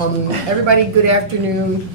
Everybody, good afternoon.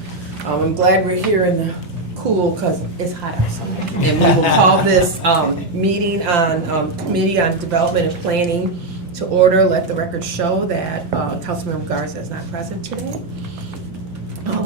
I'm glad we're here in the cool because it's hot outside. And we will call this meeting on Committee on Development and Planning to order. Let the record show that Councilmember Garza is not present today.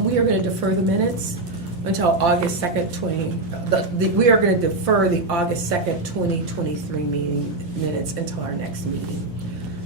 We are going to defer the minutes until August 2nd, we are going to defer the August 2nd, 2023 meeting minutes until our next meeting.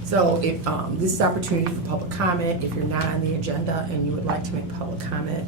So if this is opportunity for public comment. If you're not on the agenda and you would like to make public comment,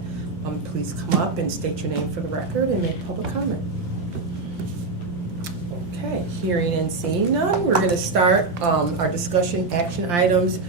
please come up and state your name for the record and make public comment. Okay, hearing and seeing none, we're going to start our discussion action items.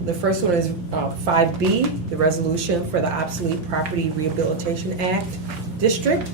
The first one is 5B, the resolution for the Obsolete Property Rehabilitation Act District,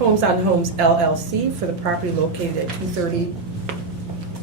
Homes on Homes LLC, for the property located at 230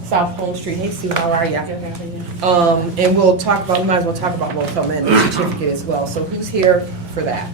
South Home Street. Hey Sue, how are you? And we'll talk about, we might as well talk about both of them and the certificate as well. So who's here for that?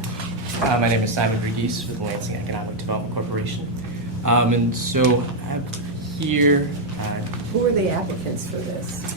My name is Simon Regies with the Lansing Economic Development Corporation. And so here Who are the applicants for this?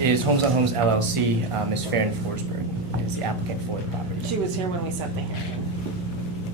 is Homes on Homes LLC. Ms. Farron Forsberg is the applicant for the property. She was here when we set the hearing.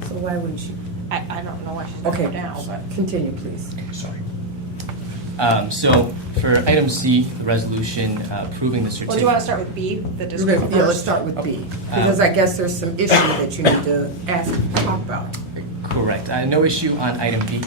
So why wouldn't you? I don't know why she's not Okay, here now, but continue please. Sorry. So for item C, the resolution approving the certificate. well, do you want to start with B, the description Yeah, let's first? start with B, because I guess there's some issue that you need to talk about. Correct. No issue on item B,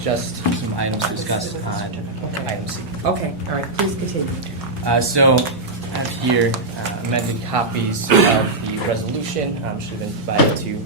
just some items discussed on item C. Okay, all right, please continue. So I have here amended copies of the resolution, should have been provided to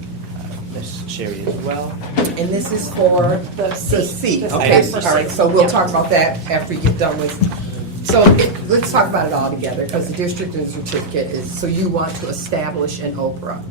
Ms. Sherry as well. And this is for The C. C, This okay, is for all right, C. so we'll Yep. talk about that after you get done with, so let's talk about it all together, because the district and certificate is, so you want to establish an Oprah.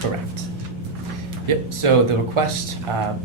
Correct. Yep, so the request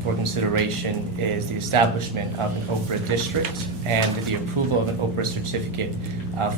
for consideration is the establishment of an Oprah district and the approval of an Oprah certificate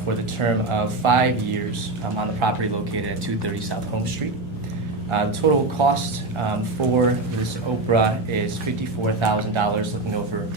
for the term of 5 years on the property located at 230 South Home Street. The total cost for this Oprah is $54,000, looking over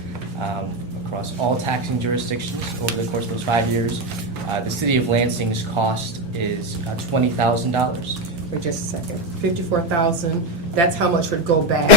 across all taxing jurisdictions over the course of those 5 years. The City of Lansing's cost is $20,000. Wait just a second, 54,000, that's how much would go back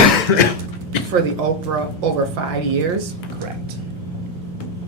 for the Oprah over 5 years? Correct.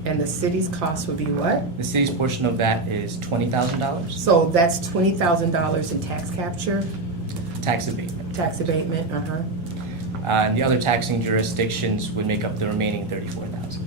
And the city's cost would be what? The city's portion of that is $20,000. So that's $20,000 in tax capture, Tax abatement. tax abatement, And the other taxing jurisdictions would make up the remaining $34,000.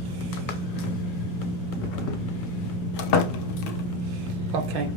Okay.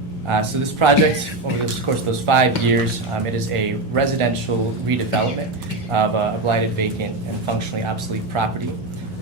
So this project, over the course of those 5 years, it is a residential redevelopment of a blighted, vacant, and functionally obsolete property.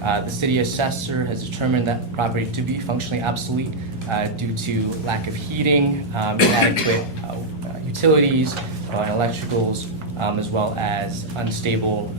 The city assessor has determined that property to be functionally obsolete due to lack of heating, inadequate utilities and electricals, as well as unstable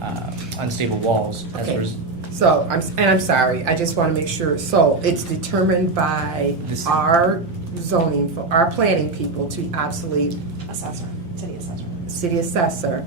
walls. As a Okay. res- So, I'm sorry, I just want to make sure, so it's determined by This- our zoning, for our planning people to be obsolete, Assessor, city assessor. city assessor,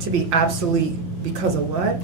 to be obsolete because of what?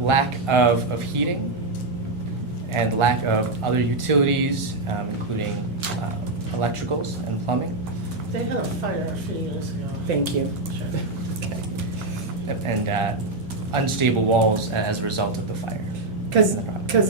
Lack of heating and lack of other utilities, including electricals and plumbing, They had a fire a few years ago. Thank you. Sure. Okay. and unstable walls as a result of the fire. Because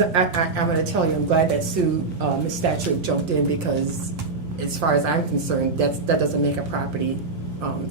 I'm going to tell you, I'm glad that Sue, Ms. Thatcher jumped in, because as far as I'm concerned, that doesn't make a property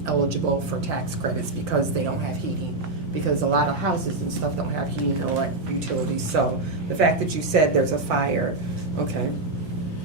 eligible for tax credits because they don't have heating. Because a lot of houses and stuff don't have heating and electric utilities. So the fact that you said there's a fire, okay.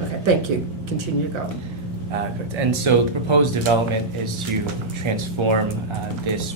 Okay, thank you. Continue to go. Correct. And so the proposed development is to transform this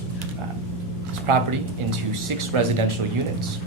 property into 6 residential units.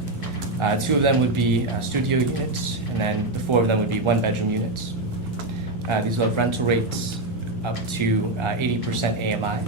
2 of them would be studio units, and then the 4 of them would be 1-bedroom units. These will have rental rates up to 80% AMI.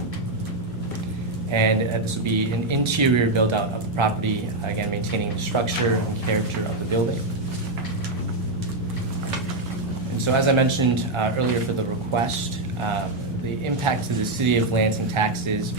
And this will be an interior build-out of the property, again, maintaining the structure and character of the building. And so as I mentioned earlier for the request, the impact to the City of Lansing taxes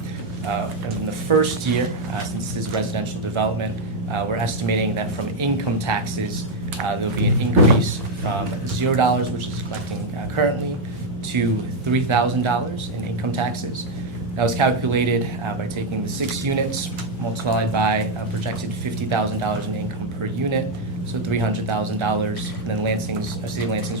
in the first year since this residential development, we're estimating that from income taxes, there'll be an increase from $0, which is collecting currently, to $3,000 in income taxes. That was calculated by taking the 6 units multiplied by a projected $50,000 in income per unit, so $300,000, and then City of Lansing's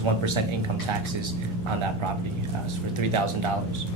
1% income taxes on that property, so for $3,000.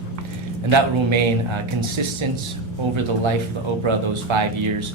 And that will remain consistent over the life of the OPRA, those 5 years,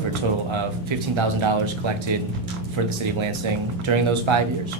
for a total of $15,000 collected for the City of Lansing during those 5 years.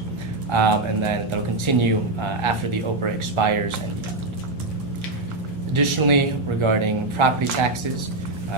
And then that'll continue after the OPRA expires and beyond. Additionally, regarding property taxes,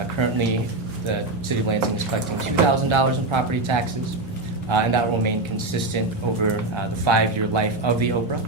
currently the City of Lansing is collecting $2,000 in property taxes, and that will remain consistent over the 5-year life of the OPRA.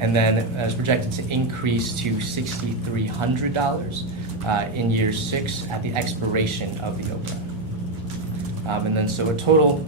And then it's projected to increase to $6,300 in year 6 at the expiration of the OPRA. And then so a total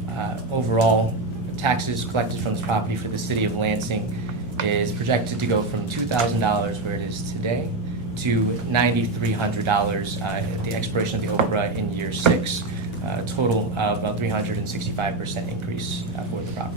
overall taxes collected from this property for the City of Lansing is projected to go from $2,000 where it is today to $9,300 at the expiration of the OPRA in year 6, a total of a 365% increase for the property.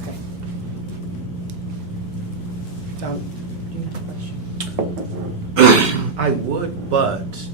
Okay. Do you have a question? I would, but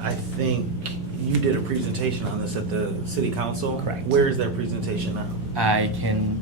I think you did a presentation on this at the city council. Correct. Where is that presentation now? I don't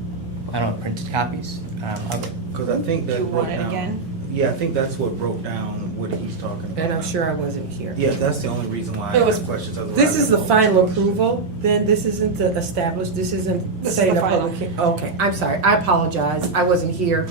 know, printed copies of it. Because I think Do that you broke want it down. again? Yeah, I think that's what broke down what he's talking about. And I'm sure I wasn't here. Yeah, that's the only reason why I It was- have questions. otherwise This I is the won't. final approval, then? This isn't the established, this isn't This is setting the a final. public hearing? Okay, I'm sorry, I apologize, I wasn't here,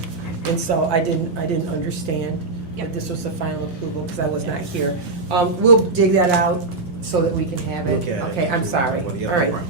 and so I didn't understand that Yep. this was the final approval, because I was not here. We'll dig that out so that we can have it. Look at it. Okay, I'm sorry, all Yeah, right, right.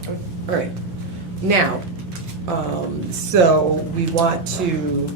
all right. Now, so we want to,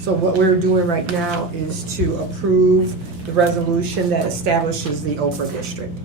so what we're doing right now is to approve the resolution that establishes the OPRA district.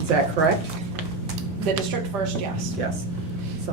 Is that correct? The district first, yes. Yes. So,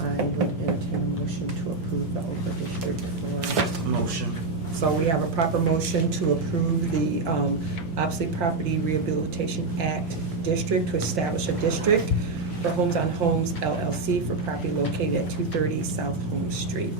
I would entertain a motion to approve the OPRA district for, Motion. so we have a proper motion to approve the, Obsolete Property Rehabilitation Act district to establish a district for Homes on Homes LLC for property located at 230 South Home Street.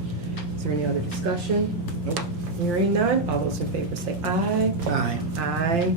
Is there any other discussion? Nope. Hearing none, all those in favor say aye. Aye. Aye.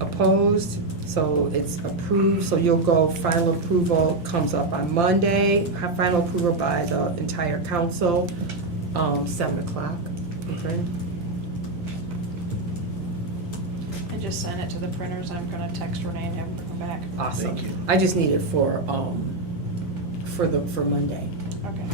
Opposed? So it's approved, so you'll go, final approval comes up on Monday, have final approval by the entire council, 7 o'clock. Okay. I just sent it to the printers. I'm gonna text Renee and have her bring them back. Awesome. Thank you. I just need it for Monday. Okay.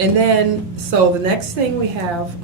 And then, so the next thing we have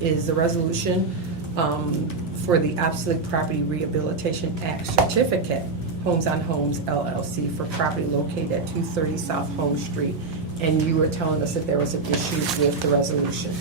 is the resolution for the Obsolete Property Rehabilitation Act certificate, Homes on Homes LLC, for property located at 230 South Home Street. And you were telling us that there was some issues with the resolution.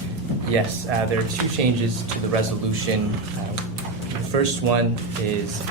Yes, there are 2 changes to the resolution. The first one is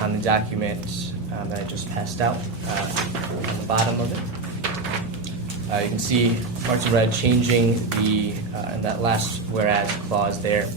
on the document that I just passed out on the bottom of it. You can see marked in red changing the, in that last whereas clause there.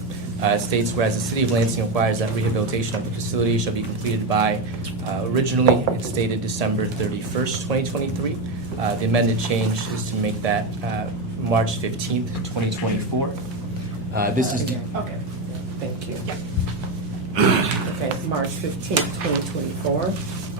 It states, whereas the City of Lansing requires that rehabilitation of the facility shall be completed by, originally it stated December 31st, 2023. The amended change is to make that March 15th, 2024. This is, Okay, thank you. Yep. Okay, March 15th, 2024.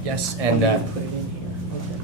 yes, And and put it in here, okay.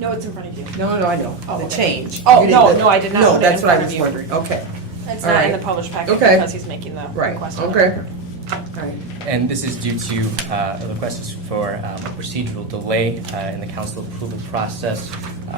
No, it's in front of you. No, I know, Oh, the okay. change. Oh, You did no, the- no, I did not No, put it in that's what I front of was you. wondering, okay. It's All not in right. the published packet Okay. because he's making the Right, request. on the okay. record. All right. And this is due to a request for a procedural delay in the council approval process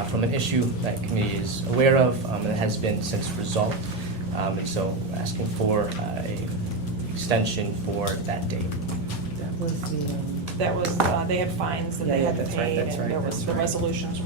from an issue that committee is aware of and it has been since resolved. And so asking for a extension for that date. That was the, That was, they had fines that Yeah, they yeah, had to that's right, pay, that's and right, there was, that's the right. resolutions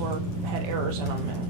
had errors in them, and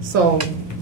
so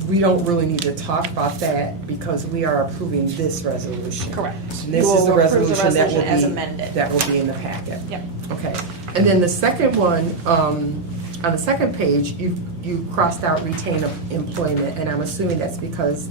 we don't really need to talk about that because we are approving this resolution. correct. And this You is will the approve resolution that will be. as amended. That will be in the packet. Yep. Okay. And then the second one, on the second page, you crossed out retain employment, and I'm assuming that's because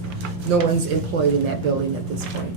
no one's employed in that building at this point,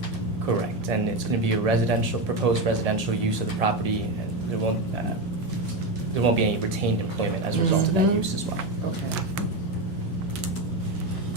Correct, and it's going to be a proposed residential use of the property, and there won't be any retained employment as a result of that Mhm. use as well. Okay.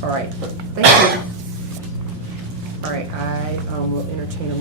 All right, thank you. All right, I will entertain a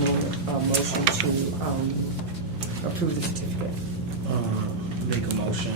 motion to approve the certificate. Make a motion.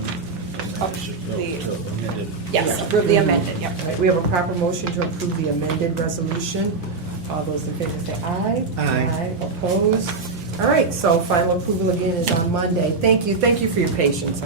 Oh, To the- amend it. Yes, approve the amended, yep. All right, we have a proper motion to approve the amended resolution. All those in favor say aye. Aye. Opposed? All right, so final approval again is on Monday. Thank you for your patience.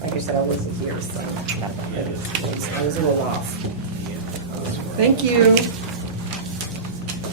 Like I said, I wasn't here, so I was a little off. Thank you.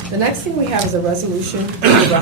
The next thing we have is a resolution for the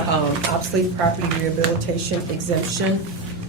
obsolete property rehabilitation exemption,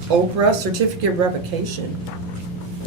Oprah certificate revocation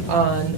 on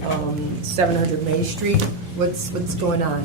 700 May Street. What's going on?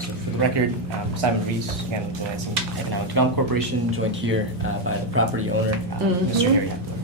So for the record, Simon Reese, again, the Lansing Economic Development Corporation, joined here by the property owner, Mr. Harry Hepler.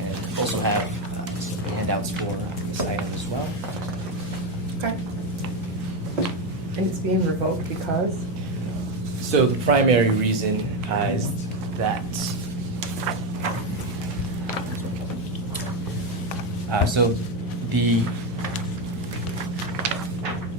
And also have some handouts for this item as well. Okay. And it's being revoked because? So the primary reason is that so the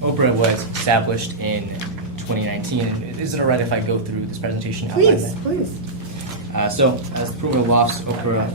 Oprah was established in 2019. And is it all right if I go through this presentation? outline Please, that? please. So as the Approval Lofts, Oprah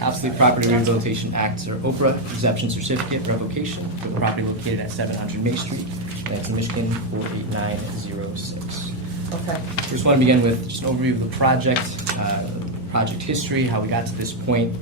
Obsolete Property Rehabilitation Act, or Oprah Exemption Certificate Revocation for the property located at 700 May Street, Lansing, Michigan 48906. Okay. Just want to begin with just an overview of the project history, how we got to this point,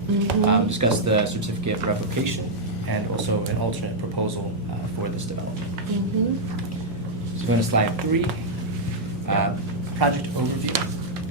discuss the certificate revocation, and also an alternate proposal for this development. So going to slide 3, project overview.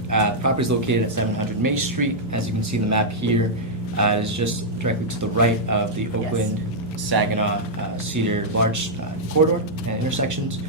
The property is located at 700 May Street. As you can see, the map here is just directly to the right of the Oakland, Saginaw, Cedar large corridor and intersections,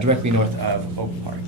directly north of Oak Park.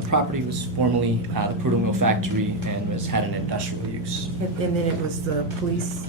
The property was formerly the Prudhoe Mill Factory and had an industrial use. And then it was the police,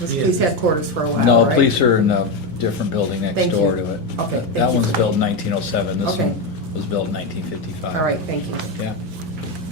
Yeah. police headquarters for a while, No, right? police are in a different building next Thank door you. to it. Okay, thank That you. one's built in 1907, this Okay. one was built in 1955. All right, thank you. Yeah.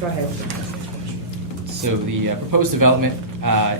Go ahead. So the proposed development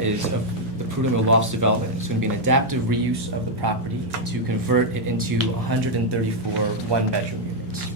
is of the Prudhoe Mill Lofts development. It's going to be an adaptive reuse of the property to convert it into 134 one-bedroom units.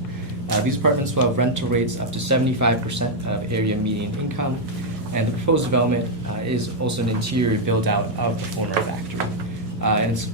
These apartments will have rental rates up to 75% of area median income, and the proposed development is also an interior build-out of the former factory. And it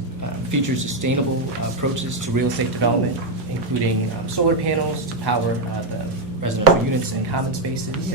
features sustainable approaches to real estate development, including solar panels to power the residential units and common spaces,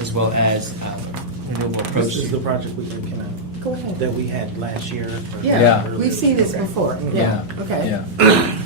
as well as renewable This approaches. is the project Go ahead. that we had last year. or Yeah, earlier. we've seen this Okay. before. Yeah, okay. Yeah.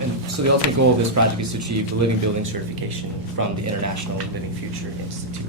And so the ultimate goal of this project is to achieve the Living Building certification from the International Living Future Institute.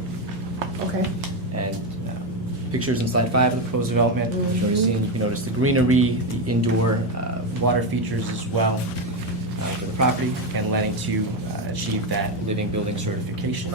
Okay. And pictures in slide 5 of the proposed development, which you've seen. You can notice the greenery, the indoor water features as well for the property, and letting to achieve that Living Building certification.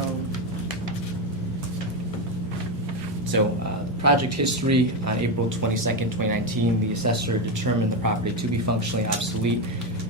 So, project history, on April 22nd, 2019, the assessor determined the property to be functionally obsolete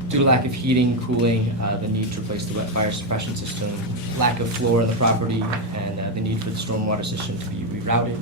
due to lack of heating, cooling, the need to replace the wet fire suppression system, lack of floor in the property, and the need for the stormwater system to be rerouted.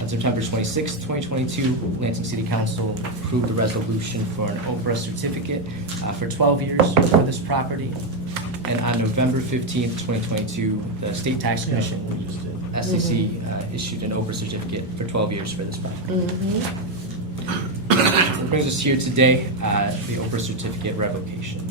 On September 26, 2022, Lansing City Council approved the resolution for an Oprah certificate for 12 years for this property. And on November 15th, 2022, the State Tax Commission, We just did. SCC, issued an Oprah certificate for 12 years for this property. What brings us here today, the Oprah certificate revocation.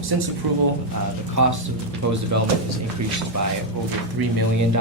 Since approval, the cost of the proposed development has increased by over $3 million.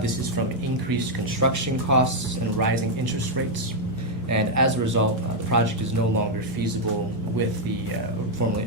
This is from increased construction costs and rising interest rates. And as a result, the project is no longer feasible with the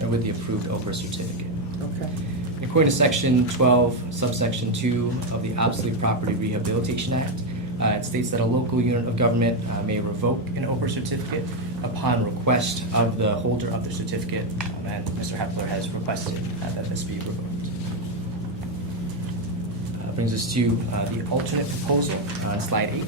with the approved Oprah certificate. Okay. According to Section 12, subsection 2 of the Obsolete Property Rehabilitation Act, it states that a local unit of government may revoke an Oprah certificate upon request of the holder of the certificate, and Mr. Hepler has requested that this be revoked. Brings us to the alternate proposal on slide 8.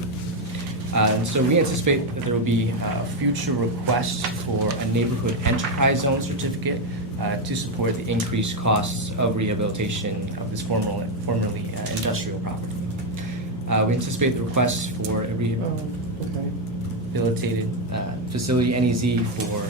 And so we anticipate that there will be future requests for a neighborhood enterprise zone certificate to support the increased costs of rehabilitation of this formerly industrial property. We anticipate the request for a rehabilitated facility NEZ for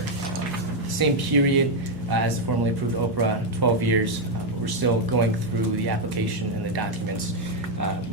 the same period as the formerly approved Oprah, 12 years. We're still going through the application and the documents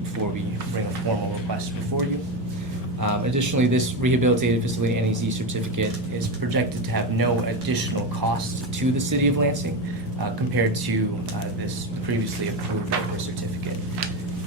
before we bring a formal request before you. Additionally, this rehabilitated facility NEZ certificate is projected to have no additional cost to the city of Lansing compared to this previously approved Oprah certificate.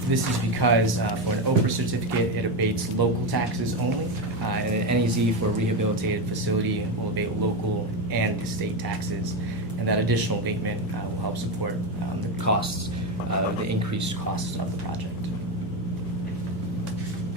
This is because for an Oprah certificate, it abates local taxes only, and an NEZ for a rehabilitated facility will abate local and state taxes, and that additional abatement will help support the costs, the increased costs of the project.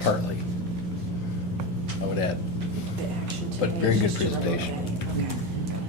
Partly, I would add. The action But taken very is good just to revoke presentation. any. Okay.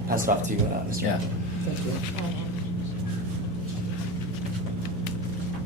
Pass it off to you, Mr. Yeah. Thank you.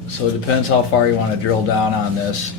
So it depends how far you want to drill down on this.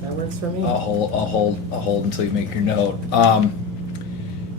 That works for me. I'll hold until you make your note.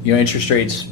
Interest rates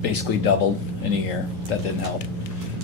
basically doubled in a year. That didn't help.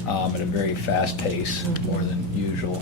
At a very fast pace, more than usual,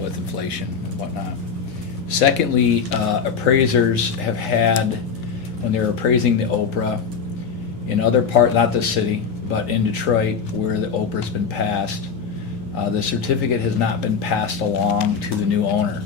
with inflation and whatnot. Secondly, appraisers have had, when they're appraising the Oprah, in other parts, not this city, but in Detroit, where the Oprah's been passed, the certificate has not been passed along to the new owner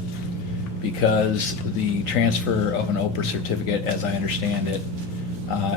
because the transfer of an Oprah certificate, as I understand it,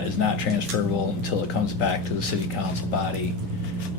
is not transferable until it comes back to the city council body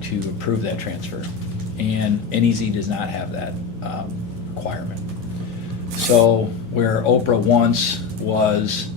to approve that transfer. And NEZ does not have that requirement. So where Oprah once was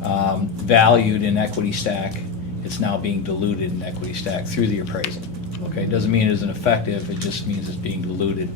valued in equity stack, it's now being diluted in equity stack through the appraisal. Okay, it doesn't mean it isn't effective, it just means it's being diluted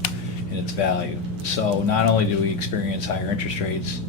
in its value. So not only do we experience higher interest rates,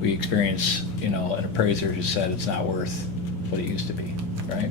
we experience, an appraiser who said it's not worth what it used to be, right?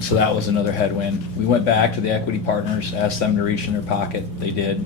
So that was another headwind. We went back to the equity partners, asked them to reach in their pocket. They did.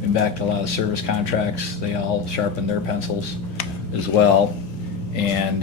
Went back to a lot of service contracts. They all sharpened their pencils as well. And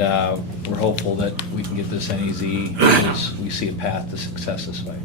we're hopeful that we can get this NEZ because we see a path to success this way.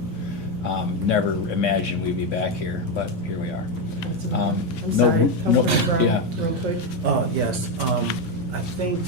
Never imagined we'd be back here, but here we are. I'm sorry. Councilman Brown, yeah. real quick. Yes, I think,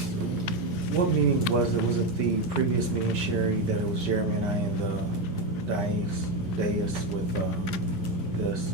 what meeting was it? Was it the previous meeting, Sherry, that it was Jeremy and I in the dais with this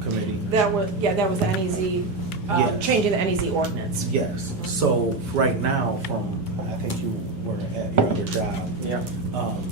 committee? That was the NEZ, Yes. changing the NEZ ordinance. Yes, so right now, from, I think you were at your other job. Yeah.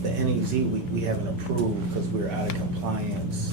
The NEZ, we haven't approved because we're out of compliance,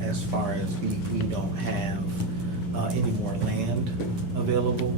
as far as we don't have, any more land available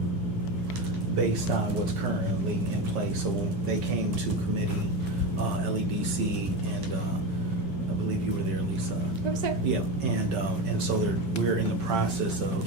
based on what's currently in place. So when they came to committee, LEDC, and, I believe you were there, Lisa. I was there. Yeah, and so we're in the process of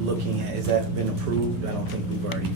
looking at, has that been approved? I don't think we've already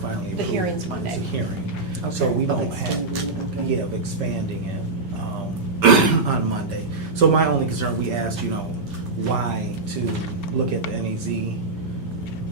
finally approved. The hearing's Monday. It's a hearing. Okay. So we don't Of have, expanding it, okay. of expanding it on Monday. So my only concern, we asked, why to look at the NEZ.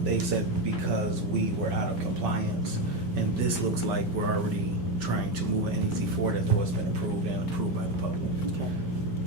They said because we were out of compliance, and this looks like we're already trying to move an NEZ forward as though it's been approved and approved by the public. Okay.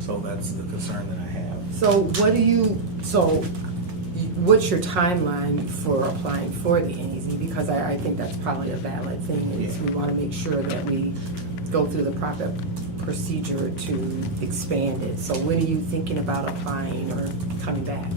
So that's the concern that I have. So what's your timeline for applying for the NEZ? Because I think that's probably a valid thing, is we want to make sure that we go through the proper procedure to expand it. So when are you thinking about applying or coming back?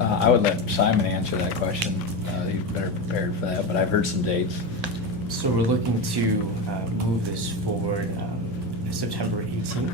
I would let Simon answer that question. He's better prepared for that, but I've heard some dates. So we're looking to move this forward September 18th.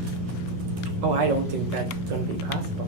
Oh, I don't think that's going to be possible.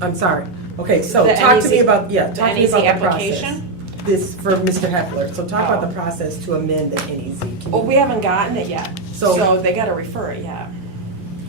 I'm sorry. Okay, so The talk to me NEZ about, the talk to me NEZ about the application? process. This, for Mr. Hepler. So talk about Oh. the process to amend the NEZ. Can Well, you- we haven't gotten it yet, So- so they gotta refer it yet.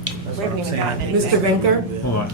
That's We what haven't I'm even saying. gotten I think Mr. anything. Venker? Hold on.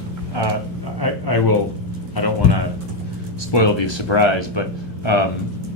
I don't want to spoil the surprise, but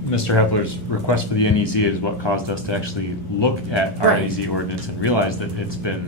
Mr. Hepler's request for the NEZ is what caused us to actually look at our Right. NEZ ordinance and realize that it's been.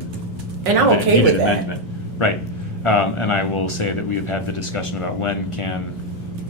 And I'm okay needed with that. amendment. Right. And I will say that we have had the discussion about when can,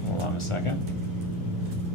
hold on a second.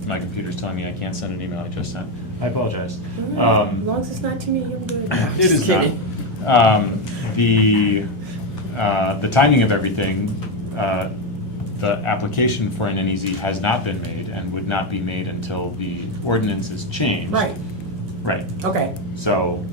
My computer's telling me I can't send an email I just sent. I apologize. As long as it's not too many, I'm good. It Just is not. kidding. The timing of everything, the application for an NEZ has not been made and would not be made until the ordinance is changed. Right, Right. okay. So,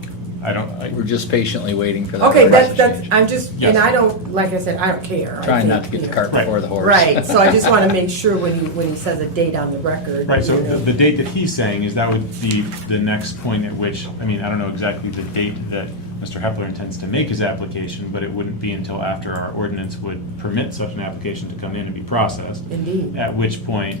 We're just patiently waiting for that. Okay, ordinance that's, change. I'm just, Yes. and I don't, like I said, I don't care. I Trying not to think, get the you know. cart before the horse. Right, so I just want to make sure when he says a date on the record. right, so you know. the date that he's saying is that would be the next point at which, I mean, I don't know exactly the date that Mr. Hepler intends to make his application, but it wouldn't be until after our ordinance would permit such an application to come in and be processed. Indeed. At which point,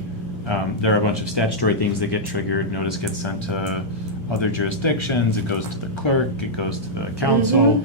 there are a bunch of statutory things that get triggered, notice gets sent to other jurisdictions, it goes to the clerk, it goes to the council,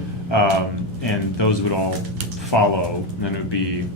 and those would all follow, and then it would be,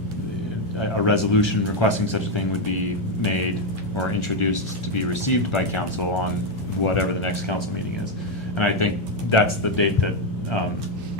a resolution requesting such a thing would be made or introduced to be received by council on whatever the next council meeting is. And I think that's the date that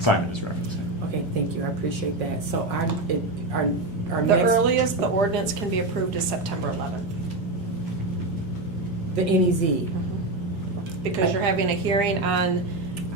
Simon is referencing. Okay, thank you, I appreciate that. So our The next, earliest the ordinance can be approved is September 11th. the NEZ. Because you're having a hearing on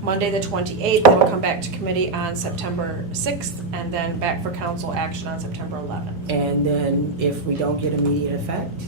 Monday, the 28th, it'll come back to committee on September 6th, and then back for council action on September 11th. And then if we don't get immediate effect,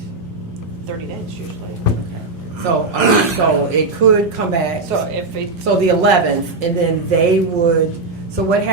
30 days usually. so it could come back. So if it, So the 11th, and then they would, so what's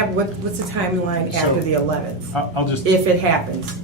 the timeline after So- the 11th? I'll just. If it happens?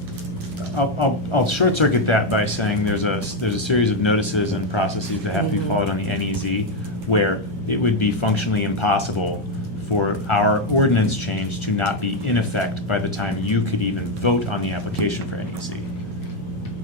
I'll short circuit that by saying there's a series of notices and processes that have to be followed on the NEZ, where it would be functionally impossible for our ordinance change to not be in effect by the time you could even vote on the application for NEZ.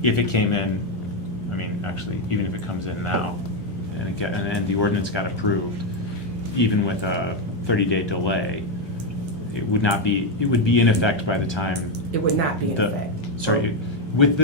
If it came in, I mean, actually, even if it comes in now, and the ordinance got approved, even with a 30-day delay, it would be in effect by the time It would not be in effect. Sorry, if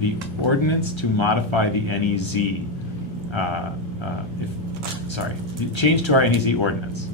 the ordinance to modify the NEZ, the change to our NEZ ordinance,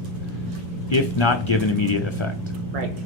if not given immediate effect, Right.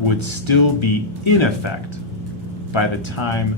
would still be in effect by the time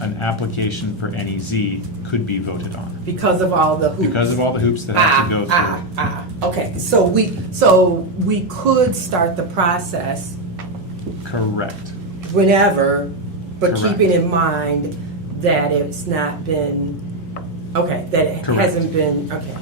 an application for NEZ could be voted on. Because of all the hoops. Because of all the hoops that have to go through. Okay, so we could start the process Correct. whenever, but Correct. keeping in mind that it's not been, okay, that it Correct. hasn't been, okay.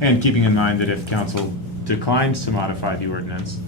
And keeping in mind that if council declines to modify the ordinance,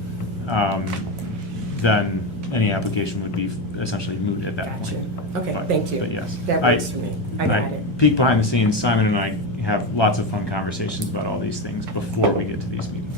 then any application would be essentially moot at that Gotcha. point. Okay, But- thank you. But yes. That works for me. I got it. Peek behind the scenes, Simon and I have lots of fun conversations about all these things before we get to these meetings.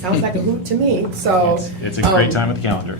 Sounds like a hoot to me, so. It's a great time with the calendar.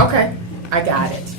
Okay, I got it.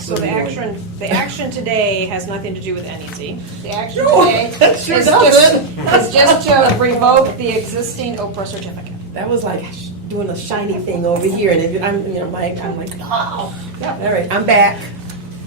so the action today has nothing to do with NEZ. The action No, today that sure is doesn't. just to revoke the existing Oprah certificate. That was like doing a shiny thing over here, and if I'm, Mike, I'm like, oh. All right, I'm back.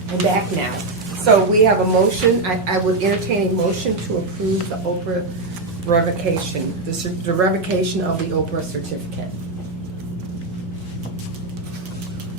I'm back now. So we have a motion. I would entertain a motion to approve the Oprah revocation, the revocation of the Oprah certificate.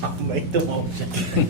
I'll make the motion.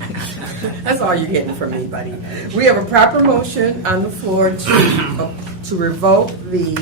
That's all you're getting from me, buddy. We have a proper motion on the floor to revoke the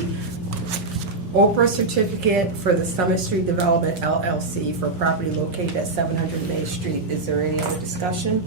Oprah certificate for the Summit Street Development LLC for property located at 700 Main Street. Is there any other discussion?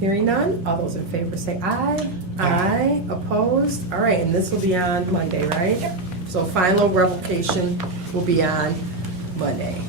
Hearing none, all those in favor say aye. Aye. Opposed? All right, and this will be on Monday, right? So final revocation will be on Monday.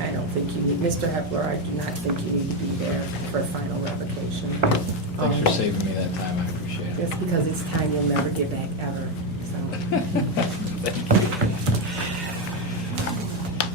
I don't think you need, Mr. Hepler, I do not think you need to be there for final revocation. Thanks for saving me that time, I appreciate it. It's because it's time you'll never get back ever, so.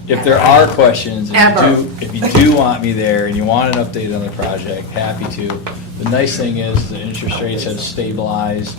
If there are questions, Ever. if you do want me there and you want an update on the project, happy to. The nice thing is the interest rates have stabilized,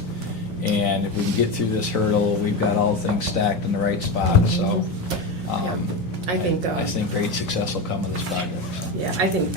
and if we can get through this hurdle, we've got all things stacked in the right spot, so. I think, I think great success will come with this project, so. Yeah, I think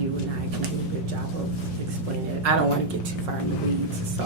you and I can do a good job of explaining it. I don't want to get too far in the weeds, so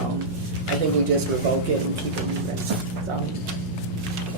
I think we just revoke it and keep it moving, so.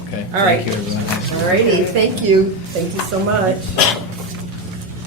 Okay, All right. thank you, everyone. All righty, thank you so much.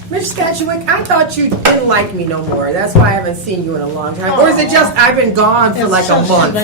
Mitch Statuick, I thought you didn't like me no more. That's why I haven't seen you in a long time. Or is it just I've been gone for like a month?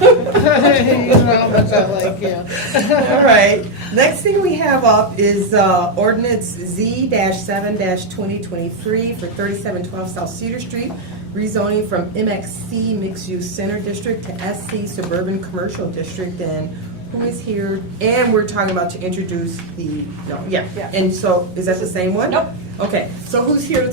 You know how much I like you. All right. Next thing we have up is ordinance Z-7-2023 for 3712 South Cedar Street, rezoning from MXC Mixed Use Center District to SC Suburban Commercial District. And who is here? And we're talking about to introduce the, no, yeah. Yeah. And so, is that the same one? Nope. Okay, so who's here to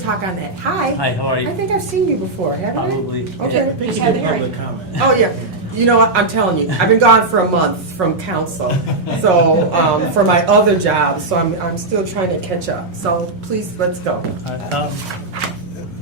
talk on that? Hi. Hi, how are I you? think I've seen you before, haven't I? Probably. Okay. Just had the hearing. Public comment. Oh, yeah. You know what, I'm telling you, I've been gone for a month from council, so, for my other job, so I'm still trying to catch up. So please, let's go. Do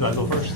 I go first?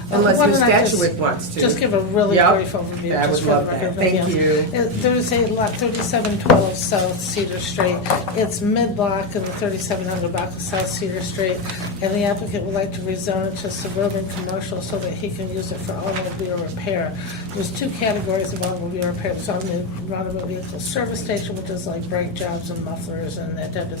Unless Why Ms. don't I just- Statuick wants to. Just give a really Yep. brief overview. I just would for love the that. record. Thank Yeah. you. There is a lot, 3712 South Cedar Street. It's mid-block of the 3700 block of South Cedar Street, and the applicant would like to rezone it to suburban commercial so that he can use it for automobile repair. There's two categories of automobile repair. There's automobile vehicle service station, which is like brake jobs and mufflers and that type of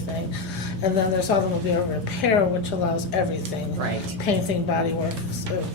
thing. And then there's automobile repair, which allows everything. Right. Painting, body work,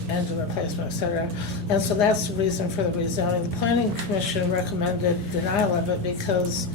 engine replacement, et cetera. And so that's the reason for the rezoning. The planning commission recommended denial of it because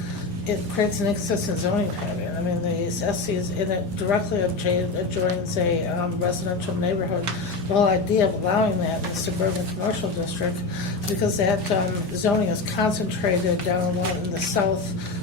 it creates an inconsistent zoning pattern. I mean, the SC is in it directly adjoins a residential neighborhood. The whole idea of allowing that in the suburban commercial district, because that zoning is concentrated down in the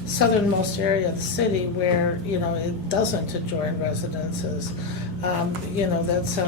southernmost area of the city where, you know, it doesn't adjoin residences. You know, that's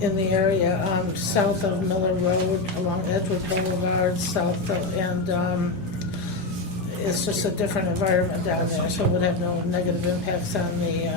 in the area south of Miller Road, along Edgewood Boulevard, south of, and it's just a different environment down there, so it would have no negative impacts on the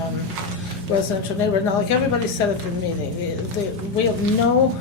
residential neighborhood. Now, like everybody said at the meeting, we have no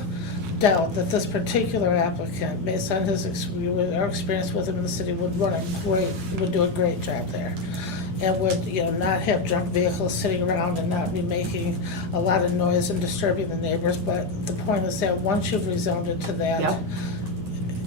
doubt that this particular applicant, based on our experience with him in the city, would do a great job there. And would, you know, not have junk vehicles sitting around and not be making a lot of noise and disturbing the neighbors. But the point is that once you've rezoned it to that, Yep.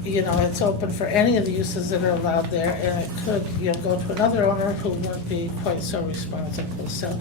you know, it's open for any of the uses that are allowed there, and it could, you know, go to another owner who wouldn't be quite so responsible. So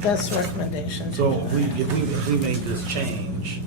that's the recommendation. So if we made this change,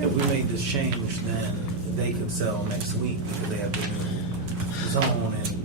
if we made this change, then they could sell next week because they have the new zone and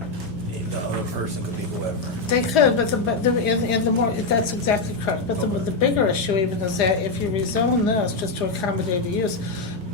the other person could be whoever. They could, but the more, that's exactly correct. But the bigger issue even is that if you rezone this just to accommodate the use,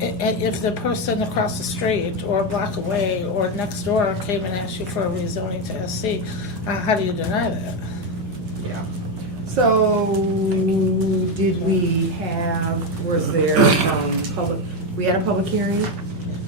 if the person across the street or a block away or next door came and asked you for a rezoning to SC, how do you deny that? Yeah. So, did we have, was there public, we had a public hearing?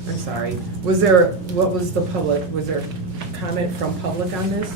I'm sorry. Was there comment from public on this?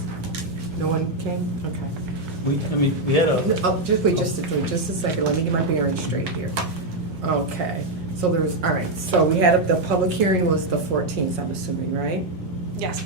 No one came? Okay. We had a, Oh, just wait, just a second, let me get my bearings straight here. Okay, so there was, all right, so we had, the public hearing was the 14th, I'm assuming, right? Yes.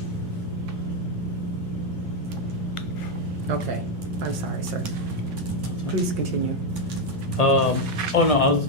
Okay, I'm sorry, sir. Please continue. oh no,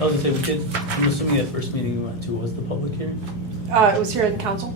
I was gonna say, I'm assuming that first meeting we went to was the public hearing? It was here in council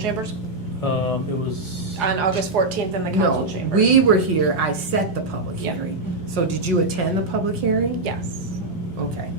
chambers It was, on August 14th in the council No, chamber. we were here, I set the public Yeah. hearing. So did you attend the public hearing? Yes. Okay,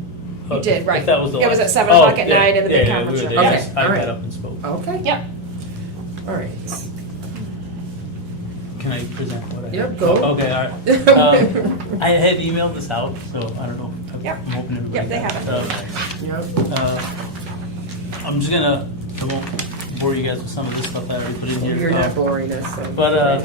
You did, right. if that was the It was last- at 7 o'clock at yeah, night in the big yeah, conference we were room. there. Okay, Yes, I all right. got up and spoke. okay. Yep. All right. Can I present what I had? Yep, go. Okay, all right. I had emailed this out, so I don't know. Yep. I'm hoping everybody. Yep, they got have Yep. I'm just gonna, I won't bore you guys with some of this stuff that I already put in here. You're not boring us, so. But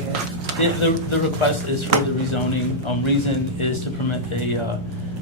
the request is for the rezoning. Reason is to permit a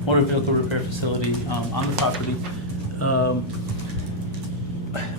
motor vehicle repair facility on the property.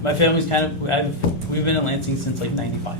My family's we've been in Lansing since like '95.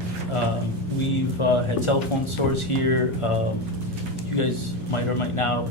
We've had telephone stores here. You guys might or might not.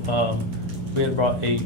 We had brought a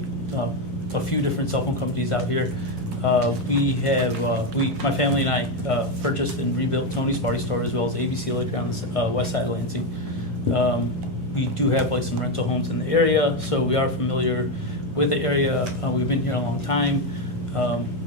few different cell phone companies out here. My family and I purchased and rebuilt Tony's Party Store as well as ABC Liquor on the west side of Lansing. We do have like some rental homes in the area, so we are familiar with the area. We've been here a long time.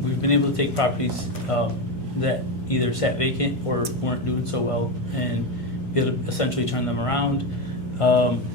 We've been able to take properties that either sat vacant or weren't doing so well and be able to essentially turn them around.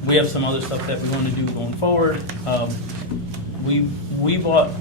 We have some other stuff that we want to do going forward. We bought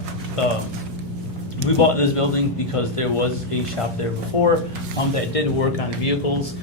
this building because there was a shop there before that did work on vehicles.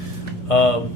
That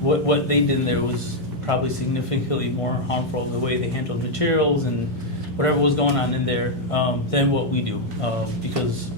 what they did in there was probably significantly more harmful, the way they handled materials and whatever was going on in there, than what we do. Because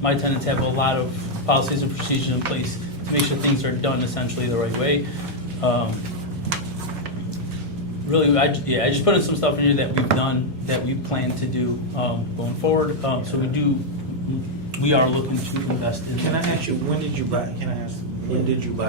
my tenants have a lot of policies and procedures in place to make sure things are done essentially the right way. Really, I just put in some stuff in here that we've done, that we plan to do going forward. So we are looking to invest in. Can I ask you, when did you buy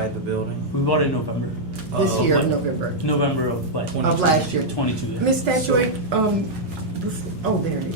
the building? We bought it in November. This year, Like November. November of last year. Of last year. 22. Yeah. Ms. Statuary, there it is.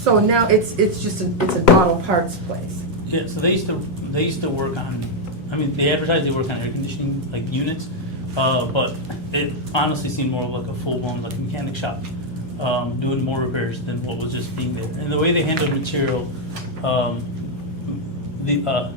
So now it's just it's an auto parts place. Yeah, so they used to work on, I mean, they advertised they work on air conditioning, like units, but it honestly seemed more like a full-blown, like mechanic shop, doing more repairs than what was just being there. And the way they handle material, the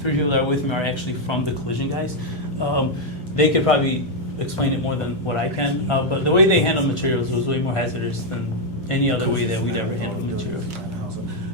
three people that are with me are actually from the collision guys. They could probably explain it more than what I can, but the way they handle materials was way more hazardous than any other way that we'd ever handle material.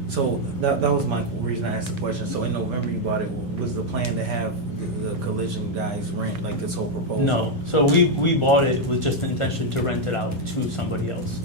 So that was my reason I asked the question. So in November you bought it, was the plan to have the collision guys rent like this whole proposal? No, so we bought it with just the intention to rent it out to somebody else.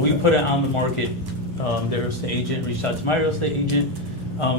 We put it on the market, their real estate agent reached out to my real estate agent,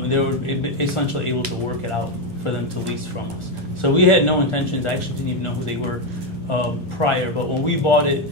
they were essentially able to work it out for them to lease from us. So we had no intentions, I actually didn't even know who they were prior, but when we bought it,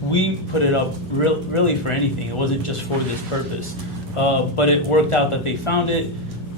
we put it up really for anything, it wasn't just for this purpose. But it worked out that they found it,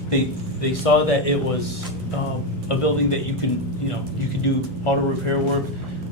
they saw that it was a building that you could do auto repair work.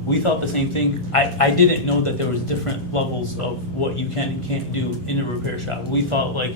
We thought the same thing. I didn't know that there was different levels of what you can and can't do in a repair shop. We thought like,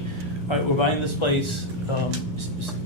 all right, we're buying this place,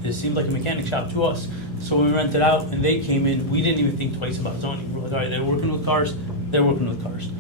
it seemed like a mechanic shop to us. So when we rented out and they came in, we didn't even think twice about zoning. We were like, all right, they're working with cars, they're working with cars.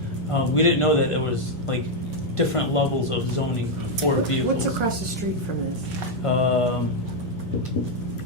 We didn't know that there was like different levels of zoning for vehicles. What's across the street from this? I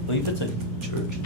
believe it's a church.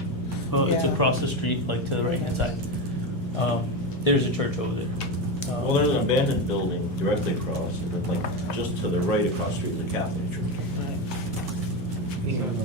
It's Yeah. across the street, like to the right-hand side. There's a church over there. Well, there's an abandoned building directly across, and then like just to the right across the street is a Catholic church.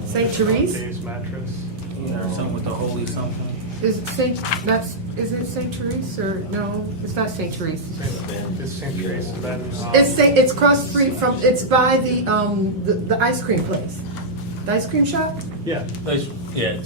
St. Therese? Or something with the holy something? Is it St. Therese or no? It's not St. Therese. It's St. Teresa. It's across the street from. It's by the ice cream place. The ice cream shop. Yeah, it's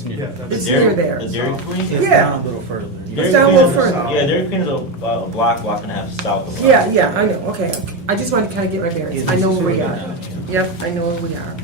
near. It's near there. The Dairy Queen? It's Yeah. down a little further. It's down a little further. Yeah, Dairy Queen is a block and a half south of. Yeah, I know. Okay, I just wanted to kind of get my bearings. I know where we are. Yep, I know where we are.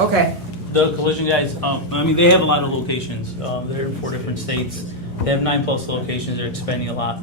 Okay. The collision guys, I mean, they have a lot of locations. They're in 4 different states. They have 9+ locations. They're expanding a lot.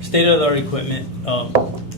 State-of-the-art equipment,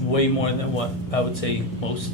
way more than what I would say most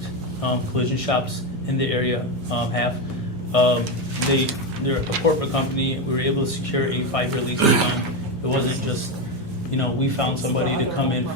collision shops in the area have. They're a corporate company. We were able to secure a 5-year lease with them. It wasn't just, we found somebody to come in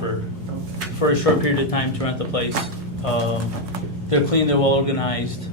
for a short period of time to rent the place. They're clean, they're well organized.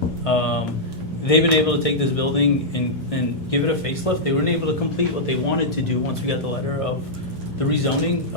They've been able to take this building and give it a facelift. They weren't able to complete what they wanted to do once we got the letter of the rezoning.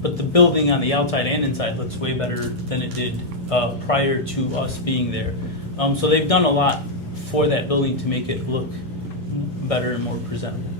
But the building on the outside and inside looks way better than it did prior to us being there. So they've done a lot for that building to make it look better and more presentable.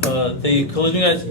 The collision guys,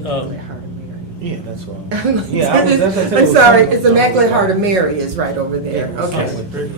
Yeah, that's what. I'm sorry. It's Immaculate Heart of Mary is right over there. Okay.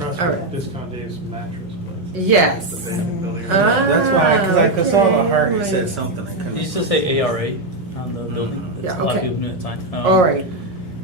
All right. Discount Dave's mattress. Yes. That's why, because I saw the heart, it said something. I couldn't. you still say ARA on the building. Yeah, A lot of okay. people knew at the time. All right.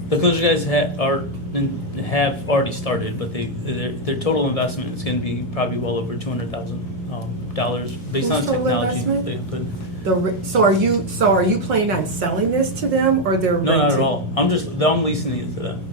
The collision guys have already started, but their total investment is going to be probably well over $200,000 based on Whose total technology investment? they put. So are you planning on selling this to them or they're No, not at renting? all. I'm leasing it to them.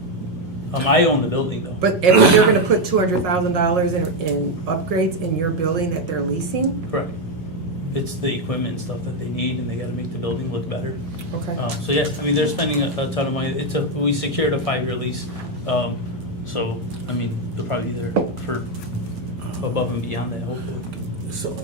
I own the building though. But if you're going to put $200,000 in upgrades in your building that they're leasing? Correct. It's the equipment and stuff that they need, and they got to make the building look better. Okay. So yeah, I mean they're spending a ton of money. We secured a 5-year lease. So, I mean, they'll probably be there for above and beyond that, hopefully. So,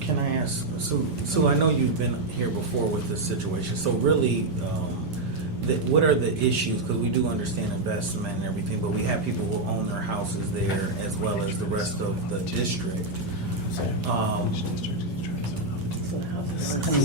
can I ask, so I know you've been here before with this situation, so really, what are the issues, because we do understand investment and everything, but we have people who own their houses there as well as the rest of the district.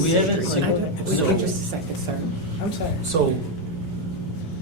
We haven't, Wait just a second, sir. I'm sorry. So,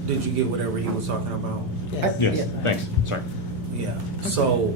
did you get whatever he was talking about? Yes. Yes, thanks, sorry. Yeah, so,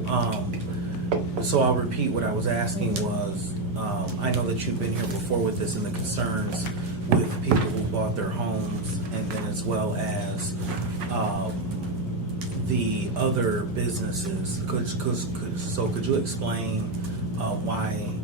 so I'll repeat what I was asking was, I know that you've been here before with this and the concerns with people who bought their homes and then as well as, the other businesses. Could you explain, why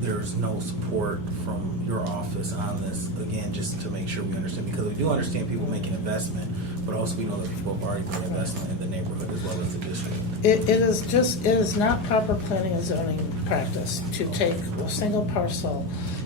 there's no support from your office on this? Again, just to make sure we understand, because we do understand people making investment, but also we know that people have already made investment in the neighborhood as well as the district. It is not proper planning and zoning practice to take a single parcel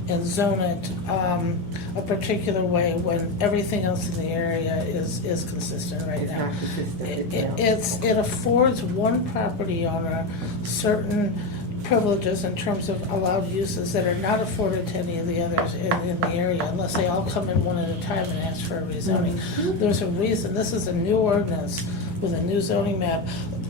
and zone it a particular way when everything else in the area is consistent right now. It affords one property owner certain privileges in terms of allowed uses that are not afforded to any of the others in the area unless they all come in one at a time and ask for a rezoning. There's a reason, this is a new ordinance with a new zoning map,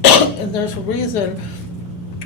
and there's a reason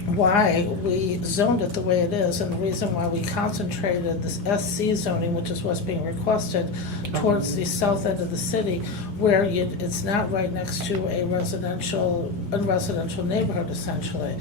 why we zoned it the way it is, and the reason why we concentrated this SC zoning, which is what's being requested, towards the south end of the city, where it's not right next to a residential neighborhood, essentially.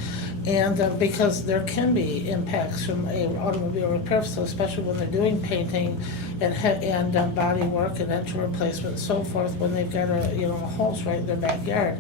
And because there can be impacts from a automobile repair facility, especially when they're doing painting and body work and engine replacement and so forth, when they've got a holes right in their backyard.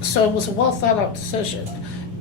So it was a well thought out decision.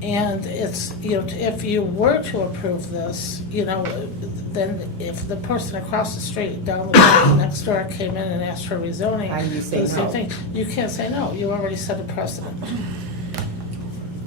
And it's, if you were to approve this, then if the person across the street down the block next door came in and asked for rezoning, How do you say the same no? thing, you can't say no. You already set a precedent.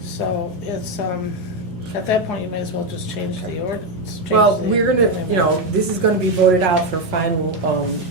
So it's, at that point, you may as well just change the ordinance. Well, we're gonna, this is gonna be voted out for final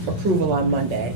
approval on Monday,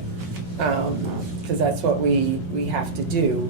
because that's what we have to do.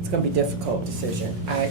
It's gonna be a difficult decision. I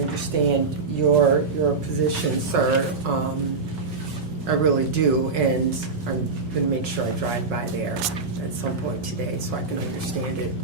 understand your position, sir. I really do, and I'm gonna make sure I drive by there at some point today so I can understand it.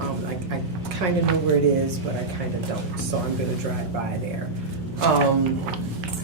I kind of know where it is, but I kind of don't, so I'm gonna drive by there.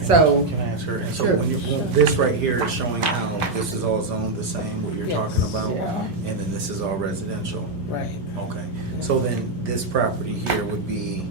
So, Can I ask her? And so Sure. when this right here is showing how this is all zoned the same, what you're Yes, talking about? yeah. And then this is all residential? Right. Okay. So then this property here would be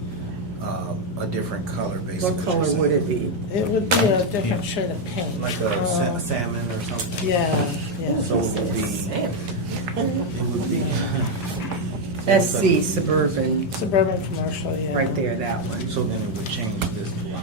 a different color, basically? what color would it be? It would be a different shade of paint. Like a salmon or something? Yeah. So it would be, Sam. it would be. SC Suburban, Suburban commercial, yeah. right there, that one. So then it would change this line.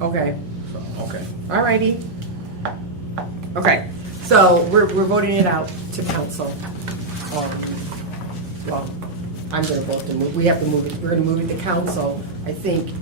Okay, So, okay. alrighty. Okay, so we're voting it out to council. Well, I'm gonna vote to move, we have to move it, we're gonna move it to council. I think,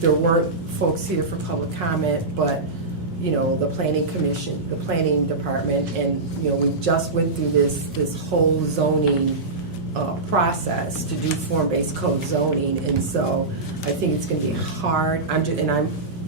there weren't folks here for public comment, but, the planning commission, the planning department, and, we just went through this whole zoning process to do form-based code zoning, and so I think it's gonna be hard,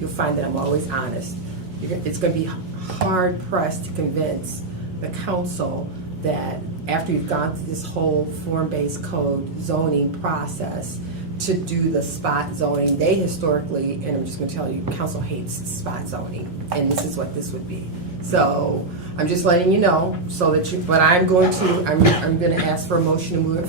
you'll find that I'm always honest. It's gonna be hard pressed to convince the council that after you've gone through this whole form-based code zoning process, to do the spot zoning. They historically, and I'm just gonna tell you, council hates spot zoning, and this is what this would be. So, I'm just letting you know, so that but I'm gonna ask for a motion to move it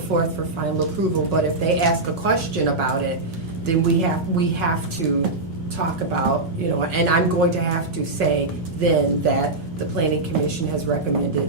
forth for final approval, but if they ask a question about it, then we have to talk about, and I'm going to have to say then that the planning commission has recommended,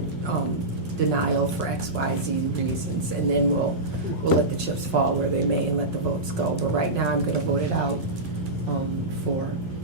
denial for X, Y, Z reasons, and then we'll let the chips fall where they may and let the votes go. But right now, I'm gonna vote it out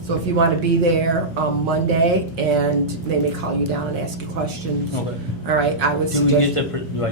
so if you wanna be there on Monday, and they may call you down and ask you questions. Okay. All right, I would Do we suggest. get to, do I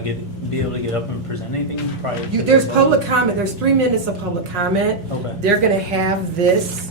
be able to get up and present anything prior to? There's the- public comment, there's 3 minutes of public comment. Okay. They're gonna have this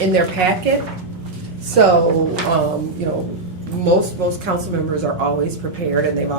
in their packet, so, most council members are always prepared and they've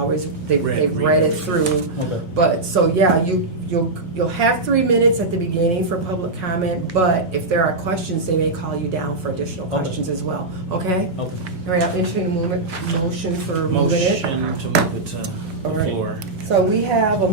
read it through. Okay. But, so yeah, you'll have 3 minutes at the beginning for public comment, but if there are questions, they may call you down for additional Okay. questions as well, okay? Okay. All right, I'll entertain a motion for moving it. Motion to move it to the All right. floor. So we have a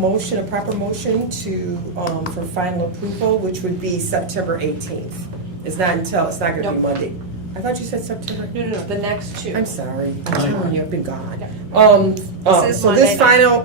proper motion for final approval, which would be September 18th. It's not gonna be Nope. Monday. I thought you said September. No, the next two. I'm sorry, I'm telling you, I've been gone. This is So Monday this night. final,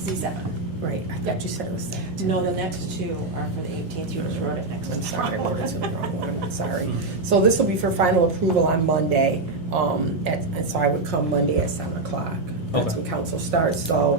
C7. right, I thought you said it was that. No, the next two are for the 18th, you just wrote it next I'm to sorry, I wrote it to the wrong one, I'm sorry. So this will be for final approval on Monday, and so I would come Monday at 7 o'clock. That's Okay. when council starts, so,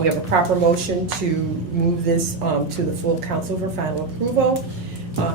we have a proper motion to move this, to the full council for final approval.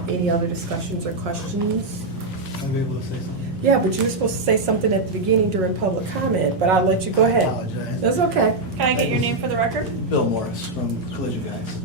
Any other discussions or questions? I'm able to say something. Yeah, but you were supposed to say something at the beginning during public comment, but I'll let you go ahead. Apologize. That's okay. Can I get your name for the record? Bill Morris from Collision Guys.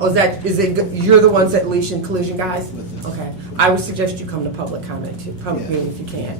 Oh, you're the ones at Leash and Collision Guys? With this. Okay. I would suggest you come to public comment, too, public Yeah. meeting if you can.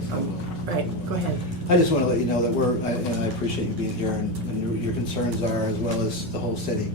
Right, go ahead. I just want to let you know that and I appreciate you being here and your concerns are, as well as the whole city.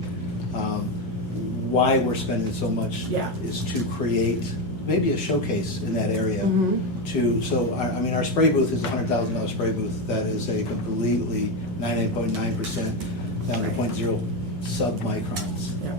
Why we're spending so much Yeah. is to create maybe a showcase in that area. Mm-hmm. Our spray booth is a $100,000 spray booth. That is a completely 99.9% down to 0.0 submicrons Yeah.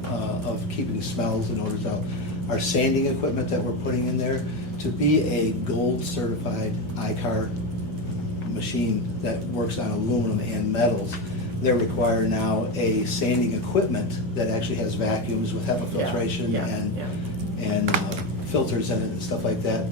of keeping smells and odors out. Our sanding equipment that we're putting in there, to be a gold certified ICAR machine that works on aluminum and metals, they require now a sanding equipment that actually has vacuums with HEPA filtration Yeah, and yeah. and filters in it and stuff like that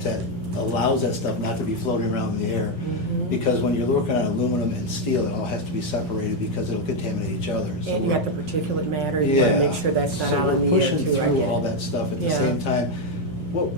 allows that stuff not to be floating around in the air. Mhm. Because when you're working on aluminum and steel, it all has to be separated because it'll contaminate each other. So And you we're- got the particulate matter, you want to make sure that's not out in the air, So we're pushing too. I through get all it. that stuff at the Yeah. same time.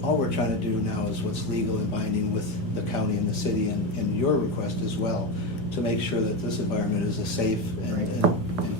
All we're trying to do now is what's legal and binding with the county and the city and your request as well, to make sure that this environment is a safe Right. and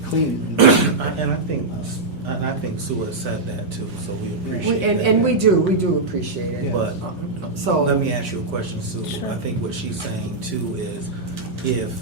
clean environment. And I think Sue has said that too, so we appreciate that. And we do appreciate it. But So. let me ask you a question, Sue. Sure. I think what she's saying too is if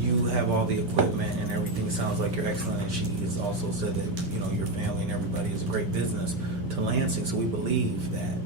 you have all the equipment and everything sounds like you're excellent, and she has also said that, your family and everybody is a great business to Lansing, so we believe that.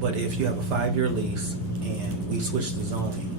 But if you have a 5-year lease and we switch the zoning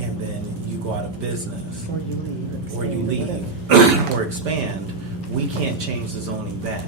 and then you go out of business, Or you leave. or you expand, leave or expand, we can't change the zoning back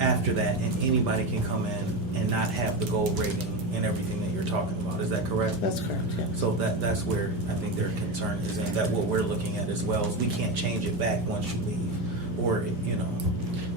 after that, and anybody can come in and not have the gold rating and everything that you're talking about. Is that correct? That's correct, yeah. So that's where I think their concern is, and that what we're looking at as well, is we can't change it back once you leave. Or,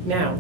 Now,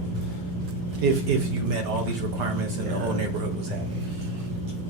if you met all these requirements and the whole Yeah. neighborhood was happy.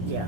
yeah,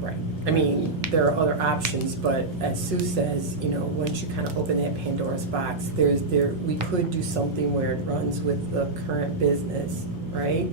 right. I mean, there are other options, but as Sue says, once you kind of open that Pandora's box, we could do something where it runs with the current business, right?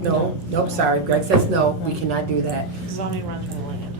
No, nope, sorry, Greg says no, we cannot do that. Zoning runs with the land.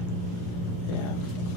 Yeah,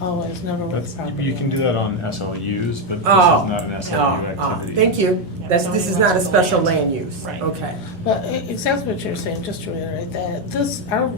always, never with That's, property. you can do that on SLUs, but this is Oh, not an SLU activity. Thank you. Yeah, This zoning is runs not a with the special land. land use. Right. Okay. But exactly what you're saying, just to reiterate that,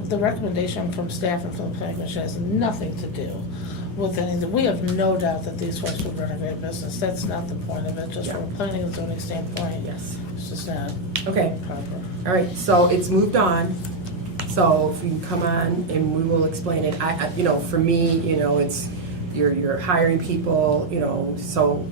the recommendation from staff and from the planning commission has nothing to do with anything. We have no doubt that these folks will run a great business. That's not the point of it, just from a planning and zoning standpoint. Yes. It's just not Okay. proper. All right, so it's moved on. So if you can come on and we will explain it. For me, it's, you're hiring people, so,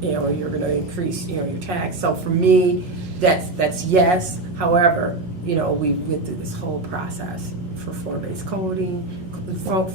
you're gonna increase, your tax. So for me, that's yes. However, we went through this whole process for form-based coding,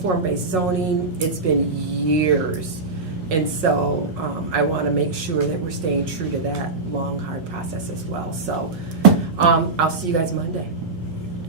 form-based zoning. It's been years. And so I want to make sure that we're staying true to that long, hard process as well. So I'll see you guys Monday.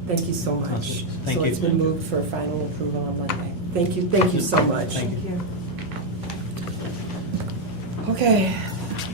Thank you so much. Thank So you. it's been moved for final approval on Monday. Thank you so much. Thank you. Okay,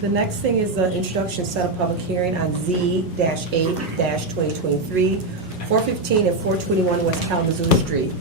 the next thing is the introduction set of public hearing on Z-8-2023, 415 and 421 West Kalamazoo Street.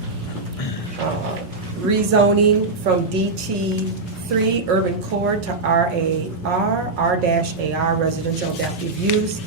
Rezoning from DT3 Urban Core to RAR, R-AR Residential Adaptive Use.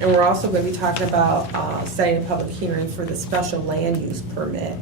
And we're also gonna be talking about setting a public hearing for the special land use permit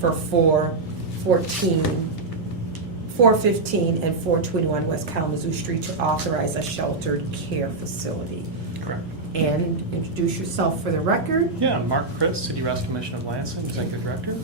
for 415 and 421 West Kalamazoo Street to authorize a sheltered care facility. Correct. And introduce yourself for the record. Yeah, I'm Mark Chris, City Rescue Commission of Lansing, Executive Director.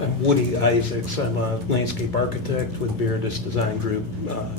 I'm Woody Isaacs. I'm a landscape architect with Viridis Design Group.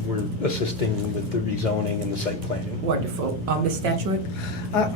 We're assisting with the rezoning and the site planning. Wonderful. Ms. Statuick?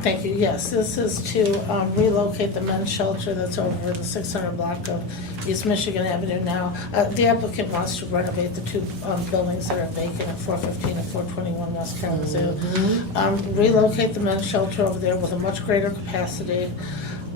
Thank you. Yes, this is to relocate the men's shelter that's over the 600 block of East Michigan Avenue now. The applicant wants to renovate the two buildings that are vacant at 415 and 421 West Kalamazoo. Relocate the men's shelter over there with a much greater capacity.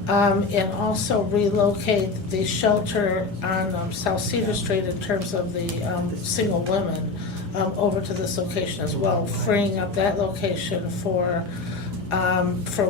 And also relocate the shelter on South Cedar Street in terms of the single women over to this location as well, freeing up that location for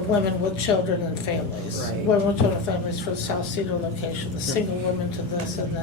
women with children and families. Right. Women with children and families for the South Cedar location, the single women to this, and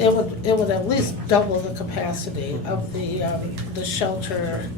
it would at least double the capacity of the shelter,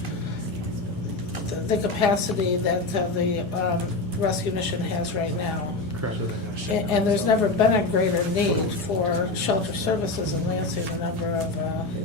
the capacity that the rescue mission has right now. Correct. And there's never been a greater need for shelter services in Lansing, the number of,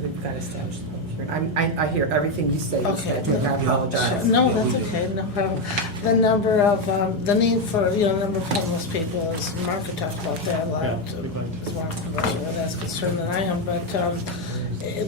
We've got established the public hearing. I hear everything you say, Ms. Okay. Statuick. I apologize. no, that's okay, no problem. The number of, the need for, number of homeless people, is Mark could talk about that a lot. Is more commercial where that's concerned than I am, but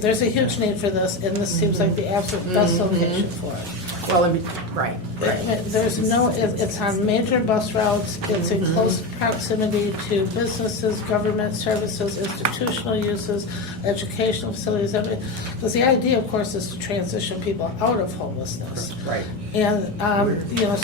there's a huge need for this, and this seems like the absolute best location for it. Well, right. There's no, it's on major bus routes, it's in close proximity to businesses, government services, institutional uses, educational facilities, because the idea, of course, is to transition people out of homelessness. Right. And,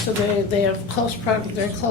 so they have they're in close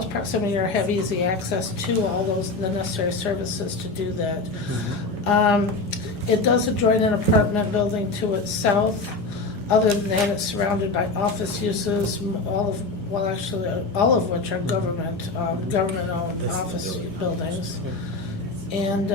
proximity or have easy access to all the necessary services to do that. It does adjoin an apartment building to its south. Other than that, it's surrounded by office uses, all of which are government-owned office buildings. And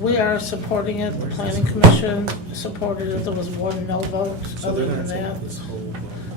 we are supporting it, the planning commission supported it, there was one no vote. Other than that, I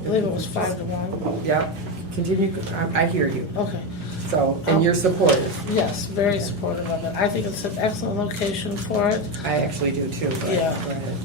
believe it was 5-1. Yeah, continue, I hear you. Okay. So, and you're supportive? Yes, very supportive of it. I think it's an excellent location for it. I actually do too, but Yeah. go ahead.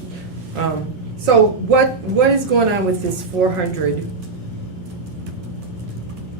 So what is going on with this 400?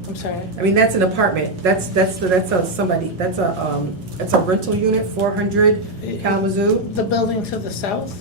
I'm sorry. I mean, that's an apartment. That's a rental unit, 400 Kalamazoo The building to the south,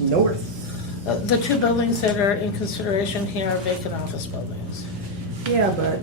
North. the two buildings that are in consideration here are vacant office buildings. Yeah, but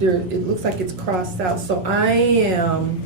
it looks like it's crossed out. So I am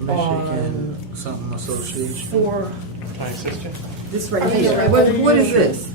on Michigan, something association. My sister. this right Okay, here. so What is this?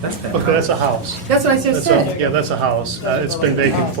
That's that Okay, that's a house. house. That's what I just said. Yeah, that's a house. It's been vacant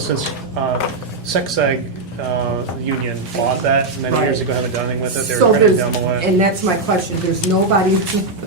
since Sexag Union bought that, and then years ago haven't done anything with it. They were trying to demo it. And that's my question. There's nobody,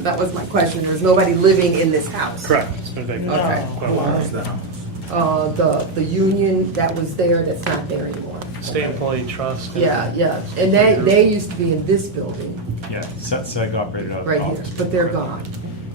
that was my question. There's nobody living in this house. Correct, it's been vacant. Okay. Quite a while. Where's the house? The union that was there, that's not there anymore. State Employee Trust. Yeah. And they used to be in this building, Yeah, SEG operated out of right here, office. but they're gone.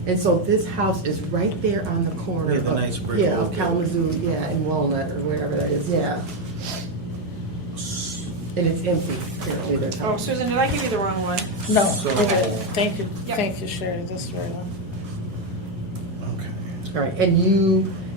And so this house is right there on the corner Yeah, the of, nice brick yeah, wall of Kalamazoo, yeah, and Walnut, or wherever that is, yeah. And it's empty, apparently, their Oh, house. Susan, did I give you the wrong one? No, So- okay. Thank you, Yep. Sherry, this is the right one. Okay. All right,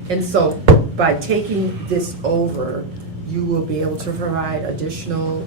and so by taking this over, you will be able to provide additional,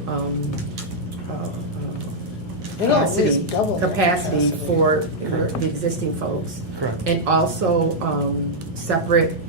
It'll at least double that capacity capacity. for the existing folks. Correct. And also, separate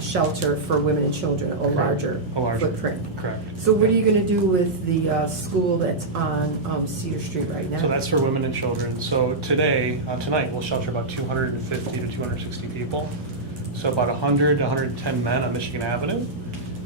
shelter for women and children, or larger A larger. footprint. Correct. So what are you gonna do with the school that's on Cedar Street right now? So that's for women and children. So tonight, we'll shelter about 250 to 260 people. So about 100 to 110 men on Michigan Avenue.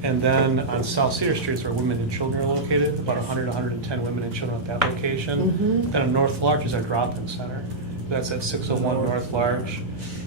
And then on South Cedar Street is where women and children are located, about 100 to 110 women and children at that location. Then on North Larch is our drop-in center. That's at 601 North Larch.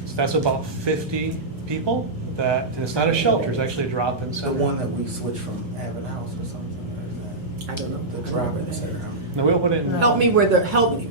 So that's about 50 people and it's not a shelter, it's actually a drop-in The center. one that we switched from Abbott House or something, or is that? I don't know. The drop-in center. No, we'll put it in. Help me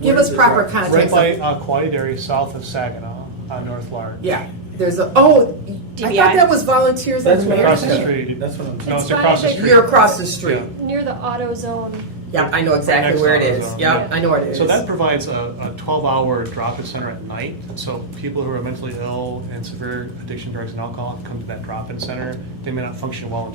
give us proper Right context. by Quiet Area south of Saginaw on North Larch. Yeah, There's a, oh, I DBI? thought that was volunteers on That's the what Across Mayor. the street. That's what I'm No, saying. it's It's across the by the- street. You're across the street. Yeah. Near the AutoZone. Yeah, I know exactly where it is. Next Yeah, AutoZone. I know where it is. So that provides a 12-hour drop-in center at night. And so people who are mentally ill and severe addiction, drugs, and alcohol can come to that drop-in center. They may not function well in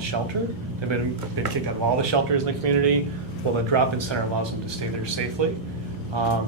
shelter. They've been kicked out of all the shelters in the community. Well, the drop-in center allows them to stay there safely.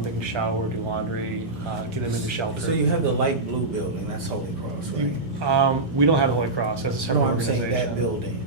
They can shower, do laundry, get them into shelter. So you have the light blue building, that's Holy Cross, right? We don't have Holy Cross. That's a separate No, I'm organization. saying that building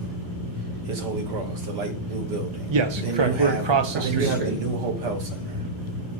is Holy Cross, the light blue building. Yes, Then correct. you We're have- across the then you have street. the new Hope Health Center.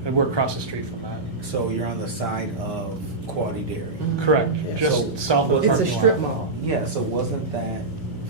And we're across the street from that. So you're on the side of Quality Dairy. Correct. Yeah. Just So- south of the It's a parking lot. strip mall. Yeah, so wasn't that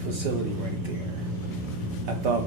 facility right there? I thought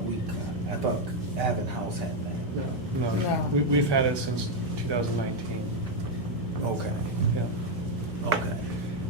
Avon House had that. No, No. we've had it since 2019. Okay, Yeah. okay.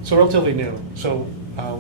So relatively new. So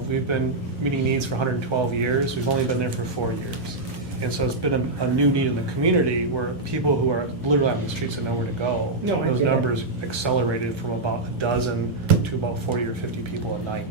we've been meeting needs for 112 years. We've only been there for 4 years. And so it's been a new need in the community where people who are literally on the streets have nowhere to go. No, I Those get it. numbers accelerated from about a dozen to about 40 or 50 people a night.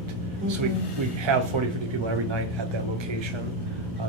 So we have 40 or 50 people every night at that location,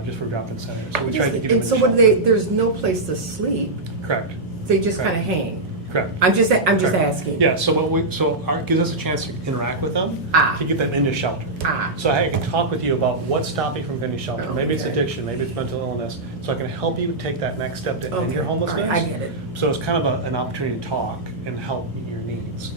just for drop-in centers. So we try to get them in And so what do shelter. they, there's no place to sleep. Correct, They just Correct. kind of hang. correct. I'm just Correct. asking. Yeah, so it gives us a chance to interact with them, Ah. to get them into shelter. Ah. So I can talk with you about what's stopping from getting shelter. Maybe it's Okay. addiction, maybe it's mental illness. So I can help you take that next step to end Okay. your homelessness. All right, I get it. So it's kind of an opportunity to talk and help meet your needs.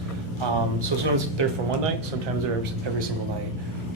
So sometimes they're for one night, sometimes they're every single night.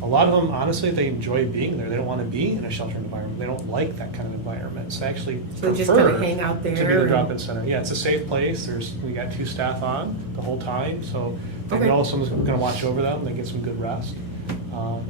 A lot of them, honestly, they enjoy being there. They don't want to be in a sheltered environment. They don't like that kind of environment. So they actually So they just prefer kinda hang out to be there the and- drop-in center. Yeah, it's a safe place. We got 2 staff on the whole time, so they Okay. know someone's going to watch over them. They get some good rest,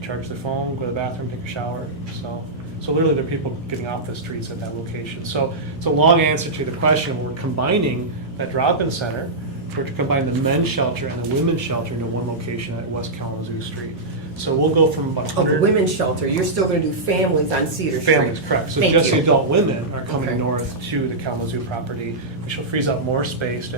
charge their phone, go to the bathroom, take a shower. So literally, there are people getting off the streets at that location. So it's a long answer to the question. We're combining that drop-in center. We're to combine the men's shelter and the women's shelter into one location at West Kalamazoo Street. So we'll go from about Oh, 100 the women's shelter, you're still gonna do families on Cedar Street. families, correct. So Thank just the you. adult women are coming Okay. north to the Kalamazoo property, which will freeze up more space to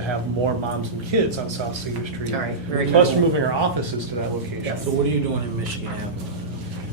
have more moms and kids on South Cedar Street. All right, very Plus, good. we're moving our offices to that location. Yes. So what are you doing in Michigan Avenue?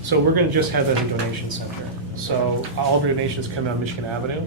So we're gonna just have that as a donation center. So all of our donations come on Michigan Avenue,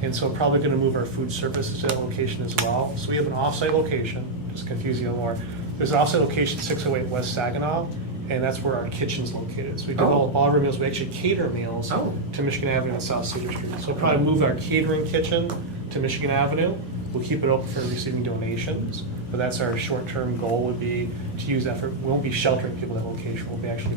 and so probably gonna move our food services to that location as well. So we have an off-site location, just to confuse you a little more. There's an off-site location, 608 West Saginaw, and that's where our kitchen's located. So we develop all of our meals, we actually cater meals Oh. to Michigan Avenue and South Cedar Street. So we'll probably move our catering kitchen to Michigan Avenue. We'll keep it open for receiving donations, but that's our short-term goal would be to use that for, we won't be sheltering people at that location, we'll be actually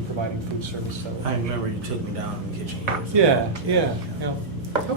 providing food service. at that I location. remember you took me down in the kitchen years ago. Yeah.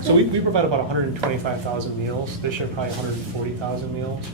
So Okay. we provide about 125,000 meals, this year probably 140,000 meals.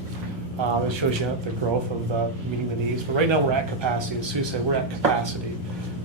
That shows you the growth of meeting the needs, but right now we're at capacity, as Sue said, we're at capacity.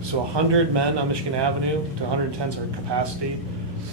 So 100 men on Michigan Avenue to 110 is our capacity.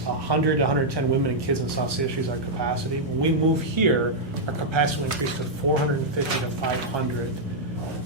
100 to 110 women and kids in South Cedar Street is our capacity. When we move here, our capacity will increase to 450 to 500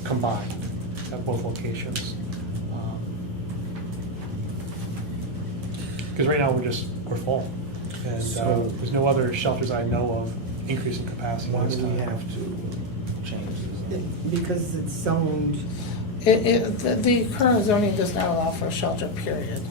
combined at both locations. Because right now we're full. And So- there's no other shelters I know of increasing capacity Why this do we time. have to change this? Because it's zoned, The current zoning does not allow for a shelter, period.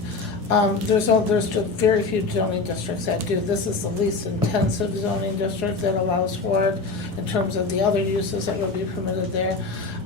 There's just very few zoning districts that do. This is the least intensive zoning district that allows for it in terms of the other uses that would be permitted there.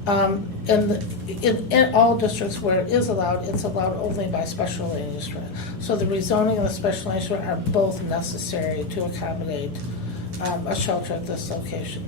And in all districts where it is allowed, it's allowed only by special land use permit. So the rezoning and the special land use permit are both necessary to accommodate a shelter at this location.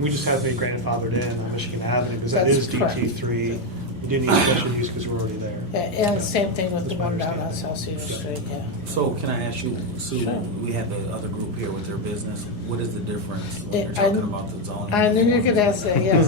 We just have to be grandfathered in on Michigan Avenue because that That's is correct. DT3. We didn't need special use because we're already there. And same thing with the one down on South Cedar Street, yeah. So can I ask you, Sue, Sure. we have the other group here with their business. What is the difference when you're I- talking about the zoning? I knew you could ask that, yes.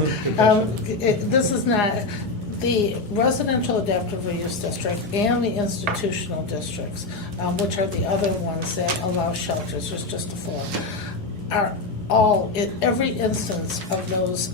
This is not, the residential adaptive reuse district and the institutional districts, which are the other ones that allow shelters, there's just a four, are all, in every instance of those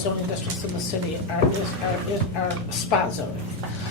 zoning districts in the city are spot zoning.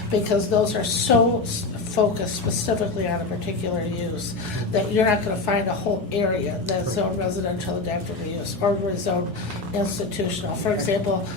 Because those are so focused specifically on a particular use that you're not gonna find a whole area that's zoned residential adaptive reuse or zoned institutional. For example,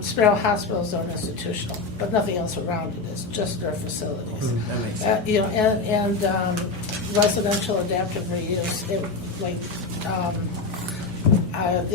Sparrow Hospital is own institutional, but nothing else around it, it's just their facilities. That makes sense. You know, and residential adaptive reuse, it, like, I can't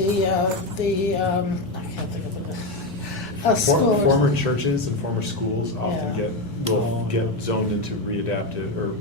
think of it. Schools. Former churches and former schools often Yeah. will get zoned into readaptive, or,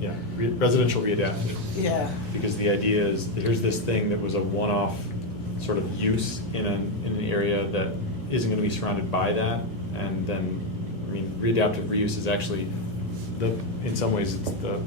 yeah, residential readaptive. Yeah, Because the idea is, here's this thing that was a one-off sort of use in an area that isn't gonna be surrounded by that, and then, I mean, readaptive reuse is actually in some ways, it's the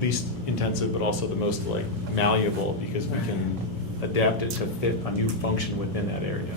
least intensive, but also the most like malleable, because we can adapt it to fit a new function within that area.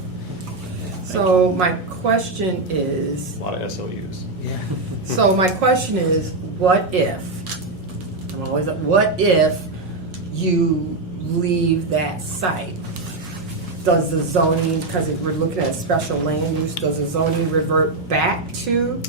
So my question is, A lot of SOUs. Yeah. so my question is, what if, what if you leave that site? Does the zoning, because if we're looking at a special land use, does the zoning revert back to?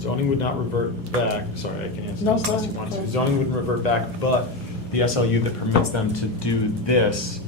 Zoning would not revert back, sorry, I can answer No, this unless you go want ahead. to. Zoning wouldn't revert back, but the SLU that permits them to do this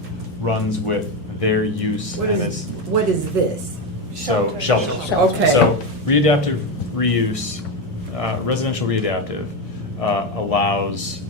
runs with their use What and what is this? so shelter. Okay. So readaptive reuse, residential readaptive allows,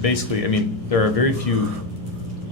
basically, I mean, there are very few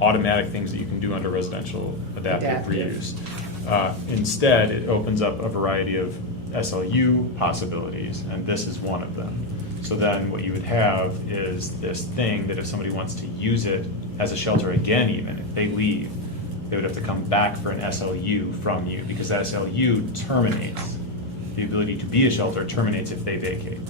automatic things that you can do under residential adaptive reuse. Instead, it opens up a variety of SLU possibilities, and this is one of them. So then what you would have is this thing that if somebody wants to use it as a shelter again, even if they leave, they would have to come back for an SLU from you, because that SLU terminates. The ability to be a shelter terminates if they vacate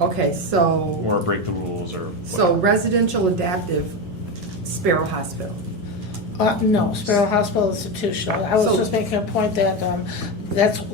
Okay, so, or break the rules or so whatever. residential adaptive, Sparrow Hospital. no, Sparrow Hospital institutional. I was So- just making a point that,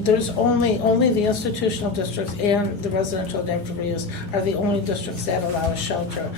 there's only the institutional districts and the residential adaptive reuse are the only districts that allow a shelter.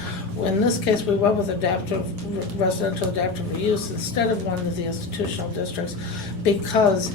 In this case, we went with residential adaptive reuse instead of one of the institutional districts, because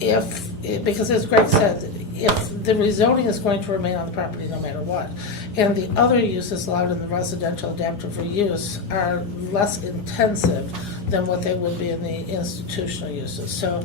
as Greg said, if the rezoning is going to remain on the property no matter what, and the other uses allowed in the residential adaptive reuse are less intensive than what they would be in the institutional uses. So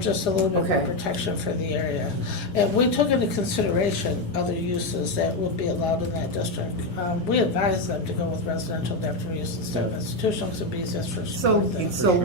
just a little bit more Okay. protection for the area. And we took into consideration other uses that would be allowed in that district. We advised them to go with residential adaptive reuse instead of institutional, because it'd be easiest for. So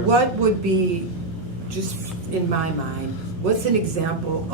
what would be, just in my mind, what's an example,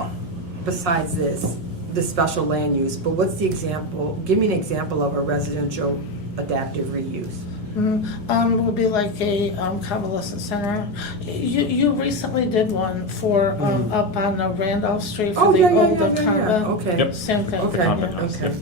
besides this, the special land use, but what's the example, give me an example of a residential adaptive reuse? It would be like a convalescent center. You recently did one for up on Randolph Street for Oh, the yeah, old yeah, yeah, yeah, convent. okay. Yep. Same thing. Okay, The convent yeah. house, okay. yep.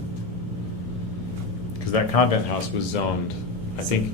Because that convent house was zoned, I think,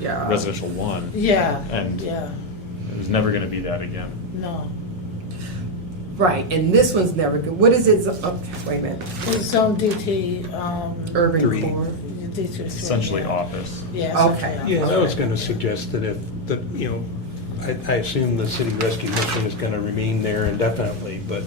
Yeah. residential 1. Yeah, And yeah, it was never gonna be that again. no. Right, and this one's never good. What is it, wait a minute, It's zone DT, urban Three. core? D2. It's essentially office. Yeah. Okay. essentially Yeah, office. I was gonna suggest that if, I assume the city rescue mission is gonna remain there indefinitely, but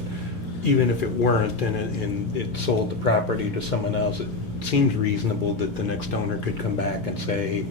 even if it weren't and it sold the property to someone else, it seems reasonable that the next owner could come back and say,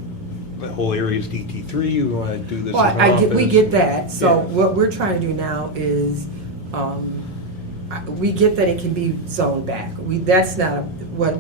the whole area is DT3, we wanna do this as Well, an we office." get that, so Yeah. what we're trying to do now is, we get that it can be zoned back. That's not, what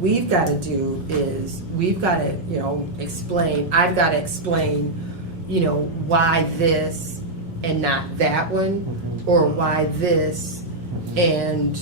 we've gotta do is, we've gotta, explain, I've gotta explain, why this and not that one, or why this and,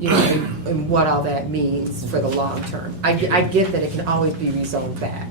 and what all that means for the long term. I get that it can always be rezoned back,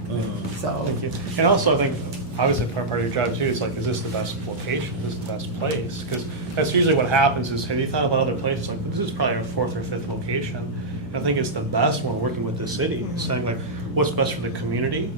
so. Thank you. And also, I think, obviously, part of your job too, is like, is this the best location? Is this the best place? Because that's usually what happens is, have you thought about other places? Like, this is probably our 4th or 5th location. And I think it's the best when working with the city, saying like, what's best for the community?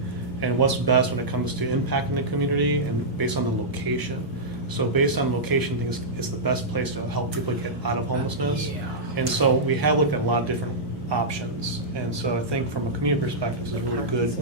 And what's best when it comes to impacting the community and based on the location. So based on location, I think it's the best place to help people get out of homelessness. And so we have looked at a lot of different options. And so I think from a community perspective, it's a really good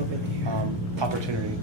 opportunity.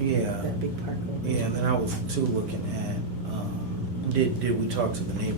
Yeah, That big park over there. yeah, and then I was too looking at, did we talk to the neighbors?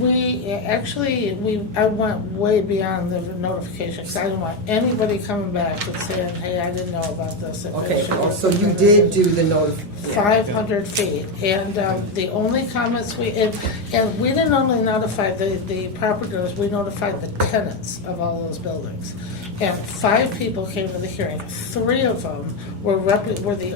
I went way beyond the notification, because I didn't want anybody coming back and saying, hey, I didn't know about this. If it Okay, should oh, have so you been did do the notification. 500 feet, and the only comments and we didn't only notify the property owners, we notified the tenants of all those buildings. And 5 people came to the hearing. 3 of them were the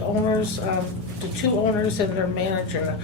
owners, the 2 owners and their manager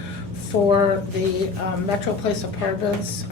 for the Metro Place Apartments.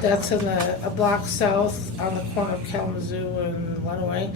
That's in a block south on the corner of Kalamazoo and Lenawee.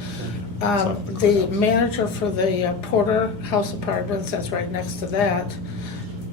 The manager for the Porter House Apartments, that's right next to that.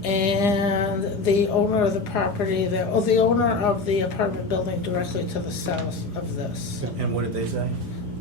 And the owner of the property, the owner of the apartment building directly to the south of this. And what did they say?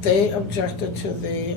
They objected to the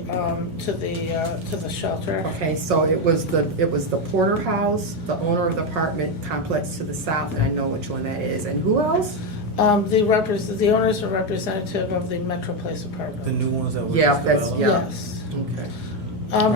shelter. Okay, so it was the Porter House, the owner of the apartment complex to the south, and I know which one that is. And who else? The owners are representative of the Metro Place Apartment. The new ones that were Yeah, just that's- developed? Yes. Okay.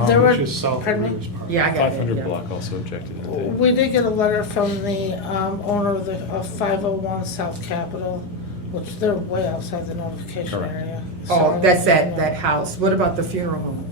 There were, Which is south of pardon me? Rivers Park. Yeah, I got it. 500 yeah. block also objected to that. We did get a letter from the owner of 501 South Capitol, which they're way outside the notification Correct. area. Oh, So, that's that house. What about the funeral home?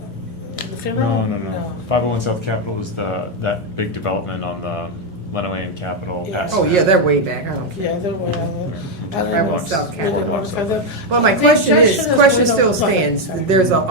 The funeral? No. 501 South Capitol is that big development on the Lenawee and Capitol. Yeah. past Oh, that. yeah, they're way back. I don't care. Yeah, they're way out there. I want South Capitol. Them. Well, my The question objection still we don't- stands. Sorry. There's a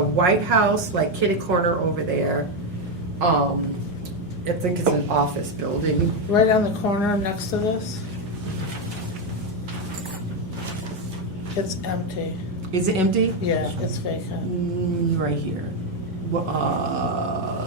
White House, like kitty corner over there. I think it's an office building. Right on the corner next to this. It's empty. Is it empty? Yeah, it's vacant. Right here.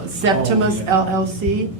Septimus Oh, yeah. LLC?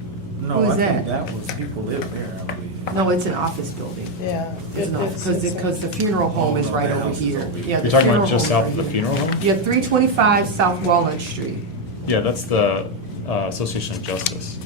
No, Who is I think that? that was, people live there, I believe. No, it's an office building. Yeah. Because the funeral home is right over here. Yeah, the You're talking funeral about just home's south of the right here. funeral home? Yeah, 325 South Walnut Street. Yeah, that's the Association of Justice.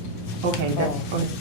Okay,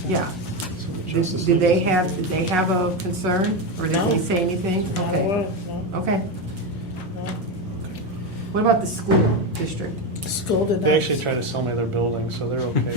yeah. So the Justice Did they League- have a concern, or did No. they say anything? Not a Okay, word, no, okay. no. What about the school district? School did not. They actually tried to sell me their building, so they're okay.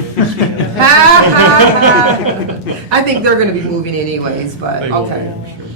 I think they're gonna be moving anyways, but, They will be, okay. I'm sure.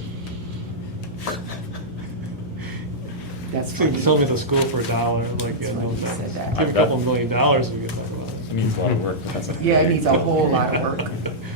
That's So you funny. sold me the school for $1, I'm like, yeah, That's no why he thanks. said that. Give a couple $1 million and we can talk about It needs a lot of work. but that's okay. Yeah, it needs a whole lot of work.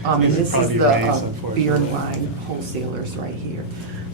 And These would this is probably be the raised, beer and unfortunately. wine wholesalers right here.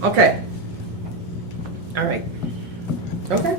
Okay. All right. Okay.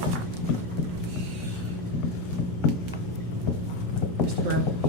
Mr. Brown, No, I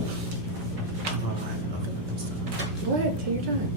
have nothing at this time. go ahead, take your time.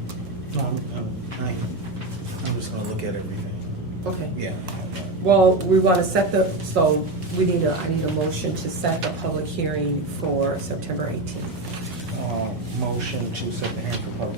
No, I'm just gonna look at everything. Okay. Yeah. Well, we want to set so I need a motion to set the public hearing for September 18th. Motion to set the hearing for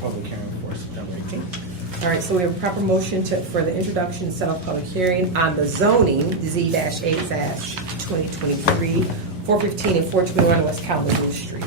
public hearing for September 18th. All right, so we have a proper motion for the introduction and set up public hearing on the zoning, Z-8-2023, 415 and 421 West Kalamazoo Street.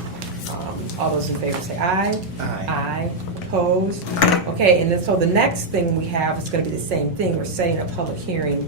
All those in favor say aye. Aye. Aye, opposed. Okay, and then, so the next thing we have is gonna be the same thing. We're setting a public hearing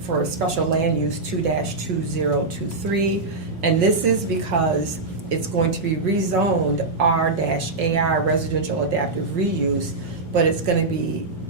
for special land use 2-2023. And this is because it's going to be rezoned R-AR residential adaptive reuse, but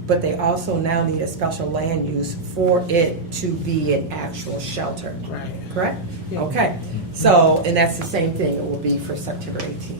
but they also now need a special land use for it to be an actual shelter. Right. Correct? Yeah. Okay, so, and that's the same thing, it will be for September 18th.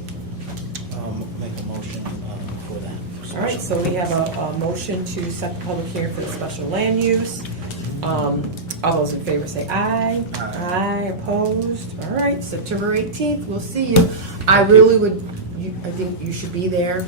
Make a motion for that. All right, so we have a motion to set the public hearing for the special land use. All those in favor say aye. Aye. Aye, opposed. All right, September 18th, we'll see you. I really would, I think you should be there,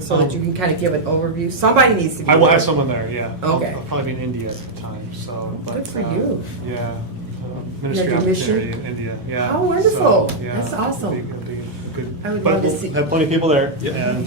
so that you can kind of give an overview. Somebody needs to be I there. will have someone there, yeah. Okay. I'll probably be in India at the time, so. Good but, for you. Yeah, ministry You have your mission? opportunity in India, yeah. Oh, wonderful. So, yeah, That's awesome. it'll be a good. I would but love to we'll see- have plenty of people there, and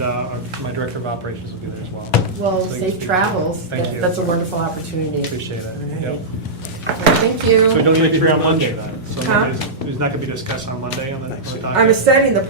my director of operations will be there as well. Well, So you can safe speak. travels. Thank you. That's a wonderful opportunity. Appreciate it. All right. Yep. Thank you. So we don't need to be here on Monday then? So Huh? it's not gonna be discussed on Monday on the docket? I'm setting the,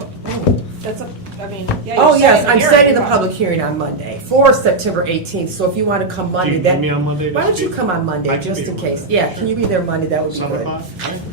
That's a, I mean, yeah. oh you're yes, setting I'm hearing, setting the but- public hearing on Monday for September 18th. So if you want to come Do Monday, you that, need me on Monday? to why don't you speak? come on Monday, I can just be in on case? Monday. Yeah, can you be there Monday? That would be Summer good. o'clock?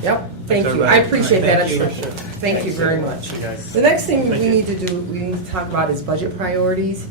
Yep, thank you. I everybody. appreciate Thank that. you. Thank you very much. See you guys. The next thing Thank we you. need to do, we need to talk about is budget priorities.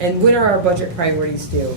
And when are our budget priorities due?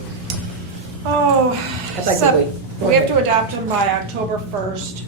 Oh, I'd like to wait. Go we have ahead. to adopt them by October 1st.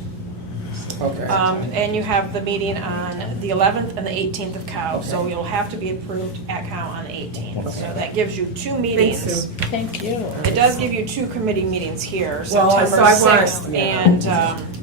Okay. And you have the meeting on the 11th and the 18th of COW, so Okay. you'll have to be approved at COW on the 18th. So Okay. that gives you two Thanks, meetings. Sue. Thank you. It does give you two committee meetings here, Well, so September I want- 6th yeah. and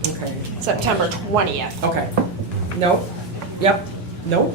Okay. September 20th. Okay. No. Yep. No.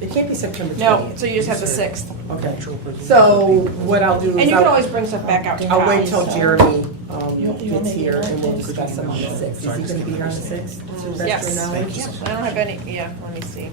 It can't be September 20th. No, so you just have the 6th. Okay. So what I'll do is And you can I'll- always bring stuff back out to COW. I'll wait till so- Jeremy You want gets me here to and we'll just- discuss them on the 6th. Is he gonna be here on the 6th? To the best of Yes, your knowledge? yeah, I don't have any, yeah, let me see.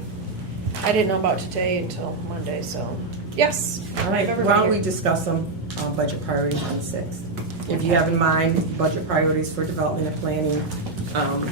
I didn't know about today until Monday, so, yes. All I right, have why everybody don't we here. discuss them, budget priorities on the 6th? If you have in mind budget priorities for development and planning,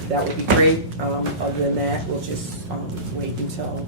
that would be great. Other than that, we'll just wait until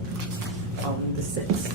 the 6th.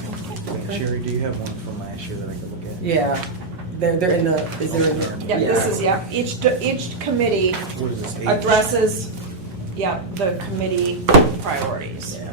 Sherry, do you have one from last year that I could look at? Yeah, they're in the, is there in the? Yeah, this is, yeah, each committee What is this? H? addresses, yeah, the committee priorities. Yeah,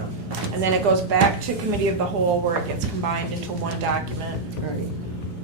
And then it goes back to committee of the whole where it gets combined into one document. all right.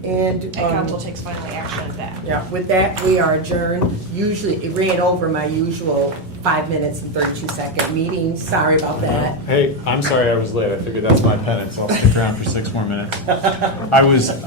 And. And council takes final action at that. Yeah, with that, we are adjourned. Usually, it ran over my usual 5 minutes and 32-second meeting. Sorry about that. Hey, I'm sorry I was late. I figured that's my penance. I'll stick around for 6 more minutes. I was